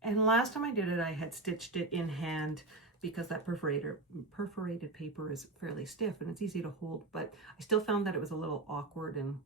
And last time I did it, I had stitched it in hand because that perforated paper is fairly stiff and it's easy to hold, but I still found that it was a little awkward and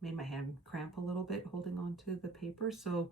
made my hand cramp a little bit holding on to the paper. So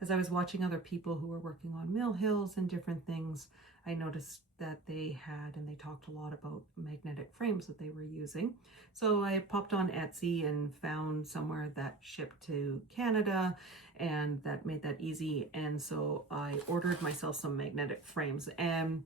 as I was watching other people who were working on Mill Hills and different things, I noticed that they had, and they talked a lot about magnetic frames that they were using. So I popped on Etsy and found somewhere that shipped to Canada and that made that easy. And so I ordered myself some magnetic frames. And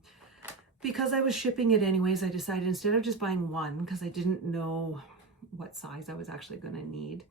because I was shipping it anyways, I decided instead of just buying one, because I didn't know what size I was actually going to need,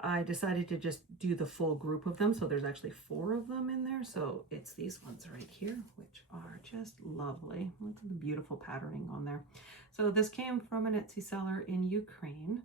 I decided to just do the full group of them. So there's actually 4 of them in there. So it's these ones right here, which are just lovely. Look at the beautiful patterning on there. So this came from an Etsy seller in Ukraine,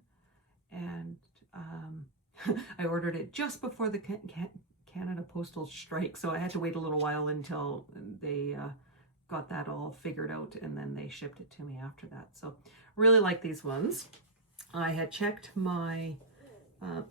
and I ordered it just before the Canada postal strike. So I had to wait a little while until they got that all figured out, and then they shipped it to me after that. So really like these ones. I had checked my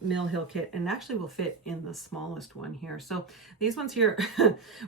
Mill Hill kit, and actually will fit in the smallest one here. So these ones here,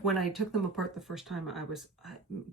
when I took them apart the first time, I was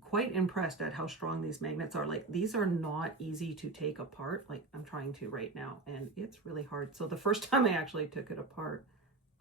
quite impressed at how strong these magnets are. Like, these are not easy to take apart. Like, I'm trying to right now, and it's really hard. So the first time I actually took it apart,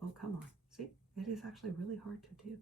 oh, come on. See, it is actually really hard to do.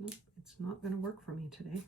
Nope, it's not going to work for me today.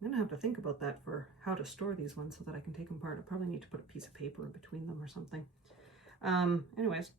I'm going to have to think about that for how to store these ones so that I can take them apart. I probably need to put a piece of paper in between them or something. Anyways,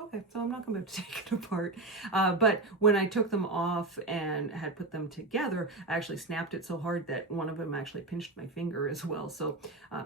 okay, so I'm not going to be able to take it apart. But when I took them off and had put them together, I actually snapped it so hard that one of them actually pinched my finger as well. So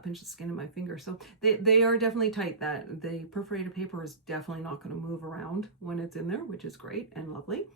pinched the skin of my finger. So they are definitely tight. That the perforated paper is definitely not going to move around when it's in there, which is great and lovely.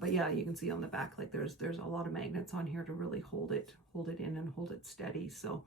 But yeah, you can see on the back, like there's a lot of magnets on here to really hold it in and hold it steady. So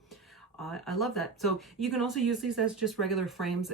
I love that. So you can also use these as just regular frames.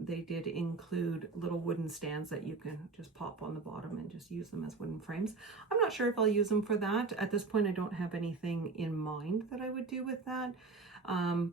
They did include little wooden stands that you can just pop on the bottom and just use them as wooden frames. I'm not sure if I'll use them for that. At this point, I don't have anything in mind that I would do with that.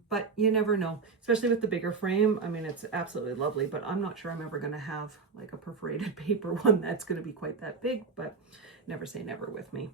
But you never know, especially with the bigger frame. I mean, it's absolutely lovely, but I'm not sure I'm ever going to have like a perforated paper one that's going to be quite that big, but never say never with me.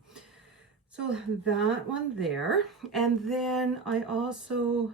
So that one there. And then I also,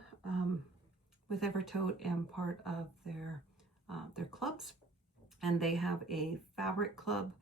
with Evertote, am part of their clubs, and they have a fabric club,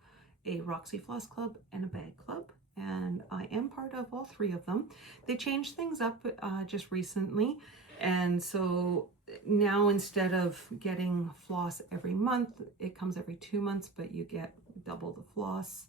a Roxy Floss club, and a bag club. And I am part of all three of them. They changed things up just recently. And so now instead of getting floss every month, it comes every 2 months, but you get double the floss.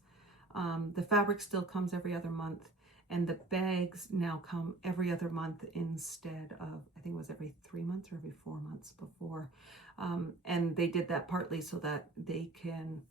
The fabric still comes every other month, and the bags now come every other month instead of, I think it was every 3 months or every 4 months before. And they did that partly so that they can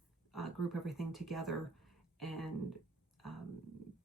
group everything together and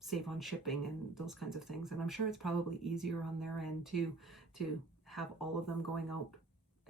save on shipping and those kinds of things. And I'm sure it's probably easier on their end too, to have all of them going out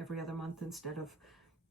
every other month instead of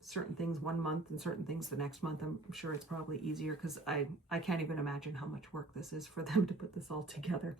certain things 1 month and certain things the next month. I'm sure it's probably easier, because I can't even imagine how much work this is for them to put this all together.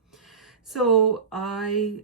So I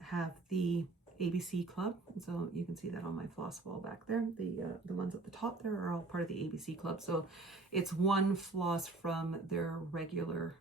have the ABC Club. So you can see that on my floss wall back there. The ones at the top there are all part of the ABC Club. So it's one floss from their regular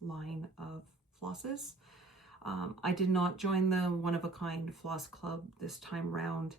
line of flosses. I did not join the one-of-a-kind floss club this time round.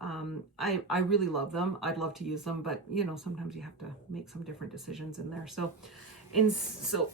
I really love them. I'd love to use them, but you know, sometimes you have to make some different decisions in there. So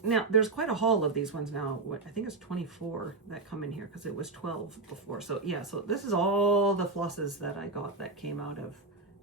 now there's quite a haul of these ones now. What, I think it's 24 that come in here, because it was 12 before. So yeah, so this is all the flosses that I got that came out of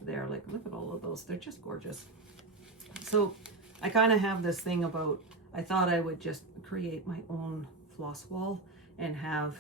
there. Like, look at all of those. They're just gorgeous. So I kind of have this thing about, I thought I would just create my own floss wall and have,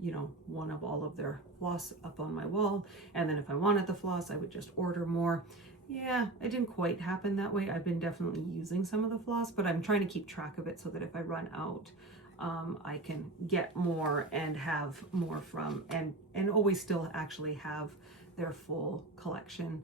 you know, one of all of their floss up on my wall. And then if I wanted the floss, I would just order more. Yeah, it didn't quite happen that way. I've been definitely using some of the floss, but I'm trying to keep track of it so that if I run out, I can get more and have more from, and always still actually have their full collection.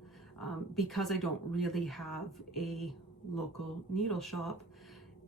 Because I don't really have a local needle shop,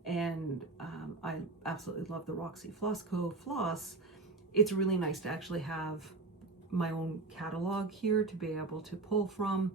and I absolutely love the Roxy Floss Co. floss, it's really nice to actually have my own catalog here to be able to pull from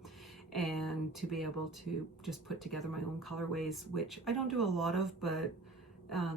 and to be able to just put together my own colorways, which I don't do a lot of, but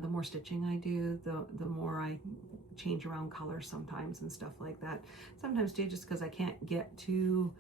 the more stitching I do, the more I change around colors sometimes and stuff like that. Sometimes too, just because I can't get to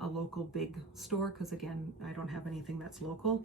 a local big store, because again, I don't have anything that's local.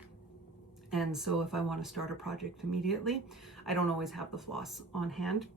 And so if I want to start a project immediately, I don't always have the floss on hand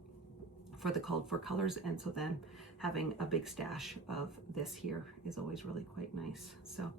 for the called for colors. And so then having a big stash of this here is always really quite nice. So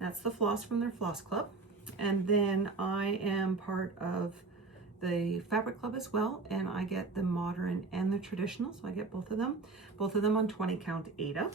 that's the floss from their floss club. And then I am part of the fabric club as well, and I get the modern and the traditional, so I get both of them on 20 count Aida.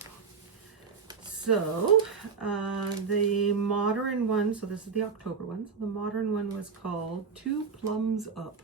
So the modern one, so this is the October one, so the modern one was called Two Plums Up.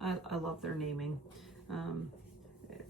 I love their naming.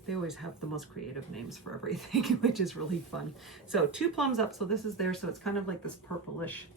They always have the most creative names for everything, which is really fun. So Two Plums Up, so this is there, so it's kind of like this purplish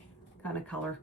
kind of color,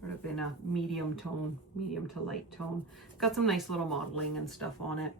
sort of in a medium tone, medium to light tone. It's got some nice little modeling and stuff on it.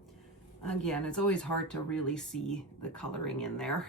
Again, it's always hard to really see the coloring in there.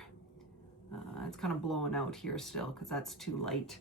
It's kind of blowing out here still because that's too light.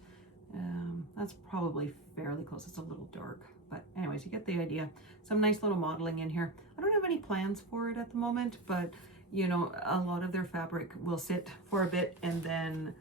That's probably fairly close. It's a little dark, but anyways, you get the idea. Some nice little modeling in here. I don't have any plans for it at the moment, but you know, a lot of their fabric will sit for a bit, and then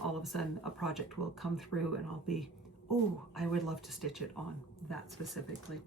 all of a sudden a project will come through and I'll be, oh, I would love to stitch it on that specifically.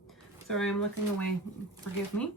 Sorry, I'm looking away, forgive me.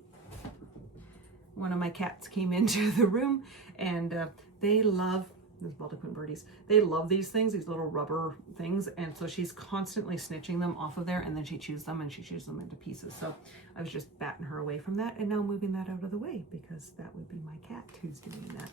One of my cats came into the room, and they love, these Baldaquin birdies, they love these things, these little rubber things, and so she's constantly snitching them off of there, and then she chews them and she chews them into pieces. So I was just batting her away from that and now moving that out of the way because that would be my cat who's doing that.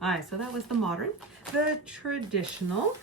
All right, so that was the modern. The traditional.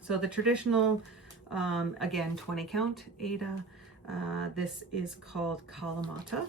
So the traditional, again, 20 count Aida. This is called Kalamata,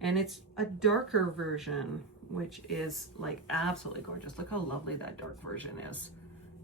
and it's a darker version, which is like absolutely gorgeous. Look how lovely that dark version is.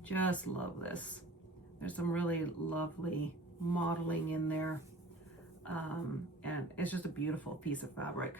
Just love this. There's some really lovely modeling in there. And it's just a beautiful piece of fabric.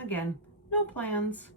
Again, no plans,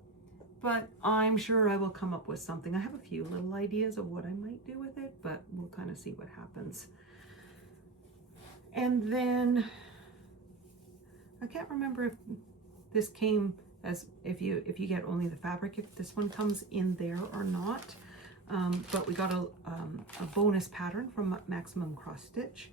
but I'm sure I will come up with something. I have a few little ideas of what I might do with it, but we'll kind of see what happens. And then I can't remember if this came as if you get only the fabric, if this one comes in there or not. But we got a bonus pattern from Maximum Cross Stitch,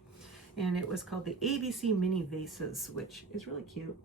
and it was called the ABC Mini Vases, which is really cute.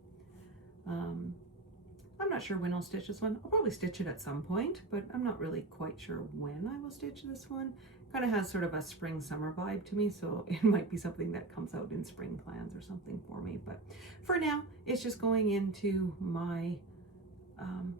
I'm not sure when I'll stitch this one. I'll probably stitch it at some point, but I'm not really quite sure when I will stitch this one. Kind of has sort of a spring summer vibe to me, so it might be something that comes out in spring plans or something for me. But for now, it's just going into my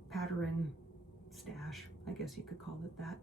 pattern stash, I guess you could call it that.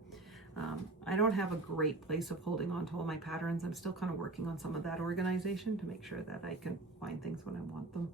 I don't have a great place of holding on to all my patterns. I'm still kind of working on some of that organization to make sure that I can find things when I want them.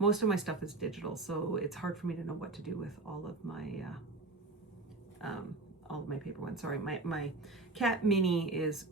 Most of my stuff is digital, so it's hard for me to know what to do with all of my paper ones. Sorry, my cat Minnie is,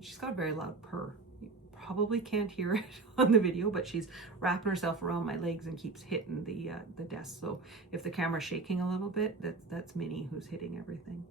she's got a very loud purr. You probably can't hear it on the video, but she's wrapping herself around my legs and keeps hitting the desk. So if the camera's shaking a little bit, that's Minnie who's hitting everything.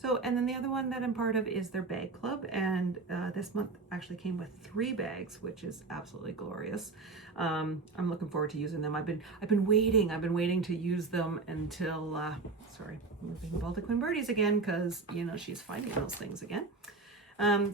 So, and then the other one that I'm part of is their bag club, and this month actually came with 3 bags, which is absolutely glorious. I'm looking forward to using them. I've been waiting to use them until sorry, moving Baldaquin Birdies again, because you know she's finding those things again.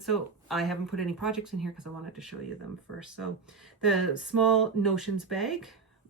So I haven't put any projects in here because I wanted to show you them first. So the small notions bag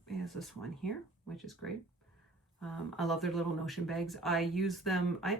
is this one here, which is great. I love their little notion bags. I use them, I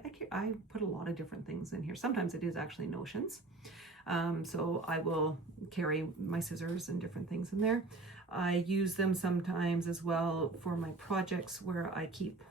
put a lot of different things in here. Sometimes it is actually notions. So I will carry my scissors and different things in there. I use them sometimes as well for my projects where I keep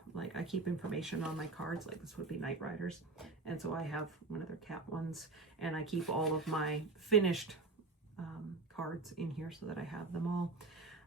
information on my cards, like this would be Night Riders. And so I have one of their cat ones, and I keep all of my finished cards in here so that I have them all.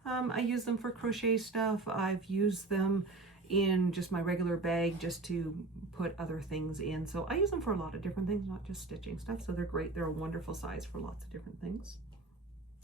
I use them for crochet stuff. I've used them in just my regular bag just to put other things in. So I use them for a lot of different things, not just stitching stuff. So they're great. They're a wonderful size for lots of different things.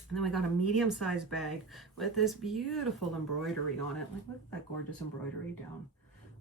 And then we got a medium-sized bag with this beautiful embroidery on it. Like, look at that gorgeous embroidery down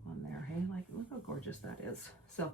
on there. Hey, like, look how gorgeous that is. So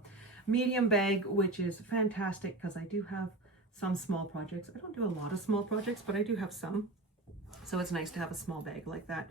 medium bag, which is fantastic because I do have some small projects. I don't do a lot of small projects, but I do have some. So it's nice to have a small bag like that.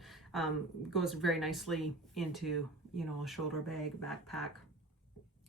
Goes very nicely into, you know, a shoulder bag, backpack.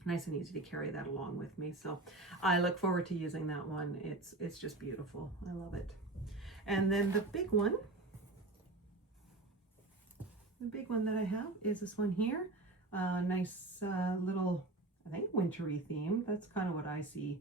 Nice and easy to carry that along with me. So I look forward to using that one. It's just beautiful. I love it. And then the big one that I have is this one here. Nice little, I think, wintry theme. That's kind of what I see.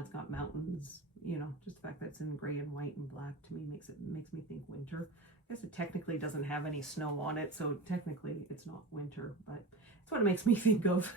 It's got mountains, you know, just the fact that it's in gray and white and black to me makes me think winter. I guess it technically doesn't have any snow on it, so technically it's not winter, but it's what it makes me think of.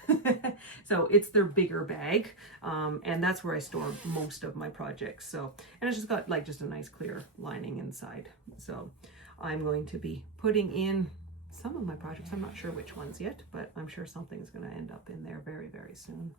So it's their bigger bag, and that's where I store most of my projects. So, and it's just got like just a nice clear lining inside. So I'm going to be putting in some of my projects. I'm not sure which ones yet, but I'm sure something's going to end up in there very, very soon.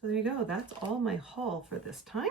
So there you go. That's all my haul for this time.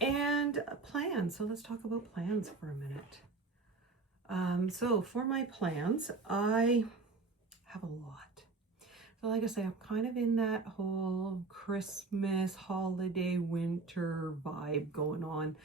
And plans. So let's talk about plans for a minute. So for my plans, I have a lot. So like I say, I'm kind of in that whole Christmas, holiday, winter vibe going on.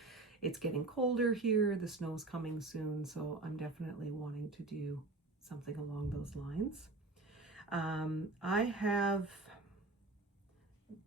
It's getting colder here, the snow's coming soon, so I'm definitely wanting to do something along those lines. I have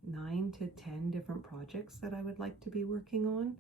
9 to 10 different projects that I would like to be working on.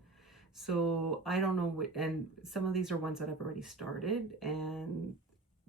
So I don't know, and some of these are ones that I've already started, and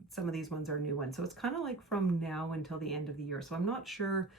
some of these ones are new ones. So it's kind of like from now until the end of the year. So I'm not sure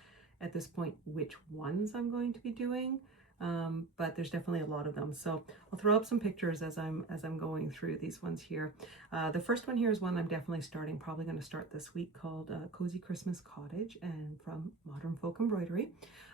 at this point which ones I'm going to be doing, but there's definitely a lot of them. So I'll throw up some pictures as I'm going through these ones here. The first one here is one I'm definitely starting, probably going to start this week, called Cozy Christmas Cottage, and from Modern Folk Embroidery.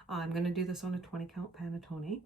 I'm going to do this on a 20 count panettone.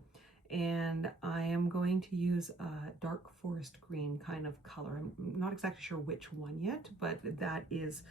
And I am going to use a dark forest green kind of color. I'm not exactly sure which one yet, but that is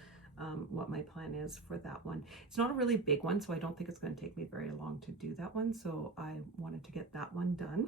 what my plan is for that one. It's not a really big one, so I don't think it's going to take me very long to do that one. So I wanted to get that one done.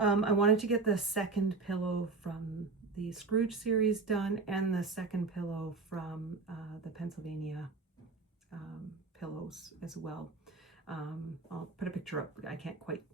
I wanted to get the second pillow from the Scrooge series done, and the second pillow from the Pennsylvania pillows as well. I'll put a picture up. I can't quite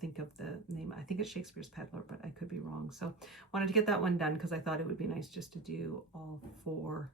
think of the name. I think it's Shakespeare's Peddler, but I could be wrong. So wanted to get that one done because I thought it would be nice just to do all 4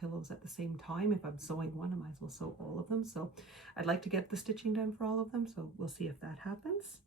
pillows at the same time. If I'm sewing one, I might as well sew all of them. So I'd like to get the stitching done for all of them. So we'll see if that happens.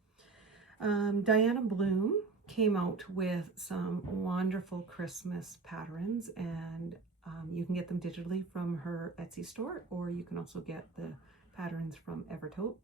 Diana Bloom came out with some wonderful Christmas patterns, and you can get them digitally from her Etsy store, or you can also get the patterns from Evertote.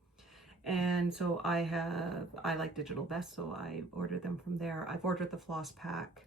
And so I like digital best, so I ordered them from there. I've ordered the floss pack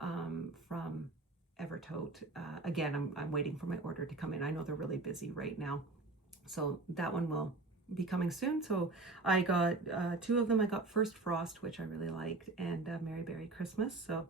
from Evertote. Again, I'm waiting for my order to come in. I know they're really busy right now, so that one will be coming soon. So I got 2 of them. I got First Frost, which I really liked, and Merry Berry Christmas. So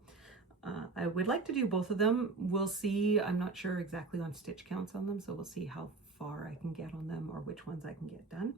I would like to do both of them. We'll see. I'm not sure exactly on stitch counts on them, so we'll see how far I can get on them or which ones I can get done.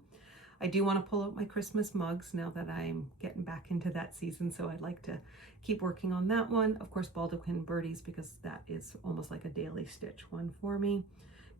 I do want to pull out my Christmas mugs now that I'm getting back into that season, so I'd like to keep working on that one. Of course, Baldaquin Birdies, because that is almost like a daily stitch one for me.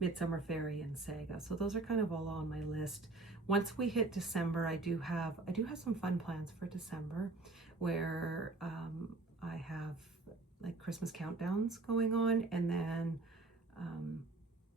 Midsummer Fairy and Saga. So those are kind of all on my list. Once we hit December, I do have some fun plans for December, where I have like Christmas countdowns going on, and then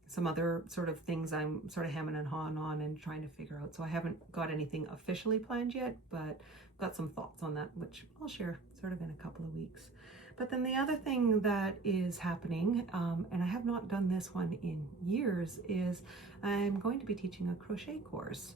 some other sort of things I'm sort of hemming and hawing on and trying to figure out. So I haven't got anything officially planned yet, but got some thoughts on that, which I'll share sort of in a couple of weeks. But then the other thing that is happening, and I have not done this one in years, is I'm going to be teaching a crochet course.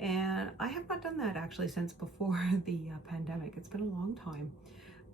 And I have not done that actually since before the pandemic. It's been a long time.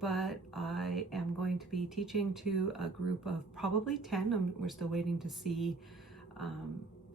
But I am going to be teaching to a group of probably 10. We're still waiting to see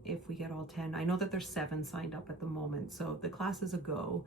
if we get all 10. I know that there's 7 signed up at the moment, so the class is a go.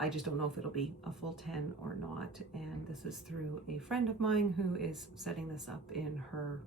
I just don't know if it'll be a full 10 or not. And this is through a friend of mine who is setting this up in her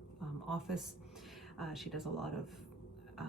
office. She does a lot of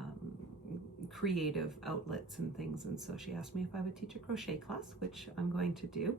creative outlets and things, and so she asked me if I would teach a crochet class, which I'm going to do.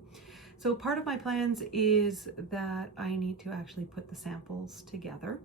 So part of my plans is that I need to actually put the samples together,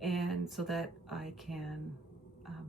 and so that I can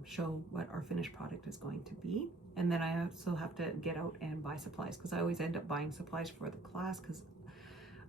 show what our finished product is going to be. And then I also have to get out and buy supplies, because I always end up buying supplies for the class, because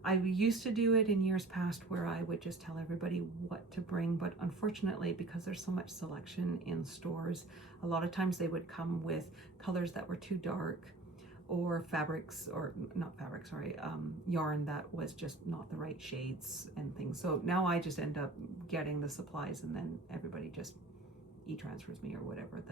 I used to do it in years past where I would just tell everybody what to bring, but unfortunately, because there's so much selection in stores, a lot of times they would come with colors that were too dark, or fabrics, or not fabrics, sorry, yarn that was just not the right shades and things. So now I just end up getting the supplies, and then everybody just e-transfers me or whatever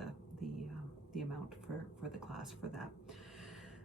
the amount for the class for that.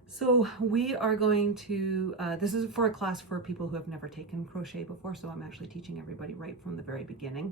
So we are going to, this is for a class for people who have never taken crochet before, so I'm actually teaching everybody right from the very beginning.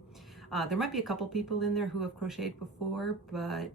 There might be a couple people in there who have crocheted before, but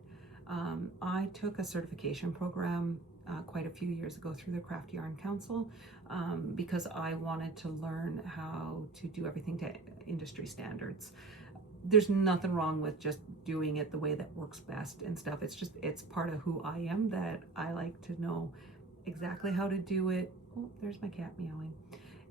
I took a certification program quite a few years ago through the Craft Yarn Council, because I wanted to learn how to do everything to industry standards. There's nothing wrong with just doing it the way that works best and stuff. It's just, it's part of who I am, that I like to know exactly how to do it. Oh, there's my cat meowing.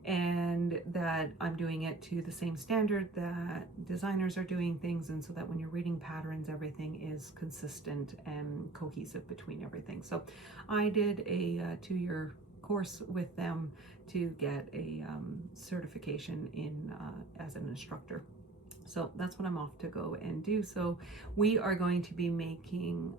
and that I'm doing it to the same standard that designers are doing things, and so that when you're reading patterns, everything is consistent and cohesive between everything. So I did a 2-year course with them to get a certification in as an instructor. So that's what I'm off to go and do. So we are going to be making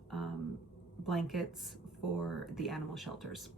blankets for the animal shelters.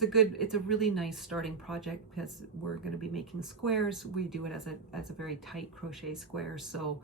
It's a really nice starting project because we're going to be making squares. We do it as a very tight crochet square, so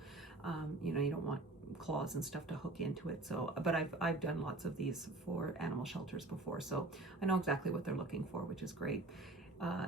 you know, you don't want claws and stuff to hook into it. So, but I've done lots of these for animal shelters before, so I know exactly what they're looking for, which is great.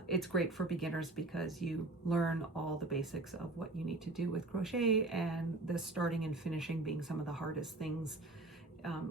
It's great for beginners because you learn all the basics of what you need to do with crochet, and the starting and finishing being some of the hardest things.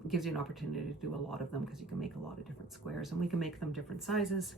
Gives you an opportunity to do a lot of them because you can make a lot of different squares, and we can make them different sizes,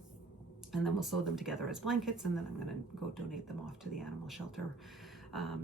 and then we'll sew them together as blankets, and then I'm going to go donate them off to the animal shelter.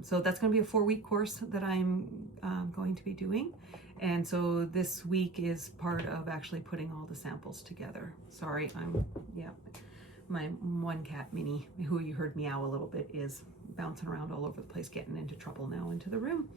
So that's going to be a 4-week course that I'm going to be doing, and so this week is part of actually putting all the samples together. Sorry, my one cat, Minnie, who you heard meow a little bit, is bouncing around all over the place, getting into trouble now into the room.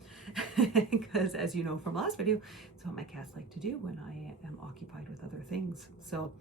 Because as you know from last video, it's what my cats like to do when I am occupied with other things. So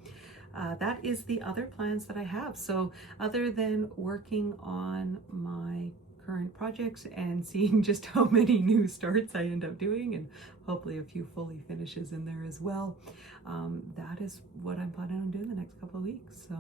that is the other plans that I have. So other than working on my current projects and seeing just how many new starts I end up doing, and hopefully a few fully finishes in there as well, that is what I'm planning on doing the next couple of weeks. So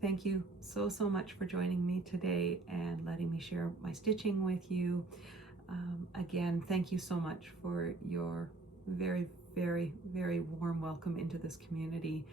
thank you so much for joining me today and letting me share my stitching with you. Again, thank you so much for your very, very, very warm welcome into this community.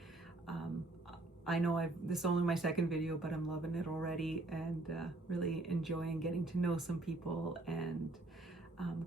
I know this is only my second video, but I'm loving it already, and really enjoying getting to know some people and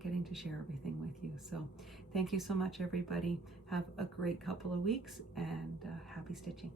getting to share everything with you. So thank you so much, everybody. Have a great couple of weeks, and happy stitching.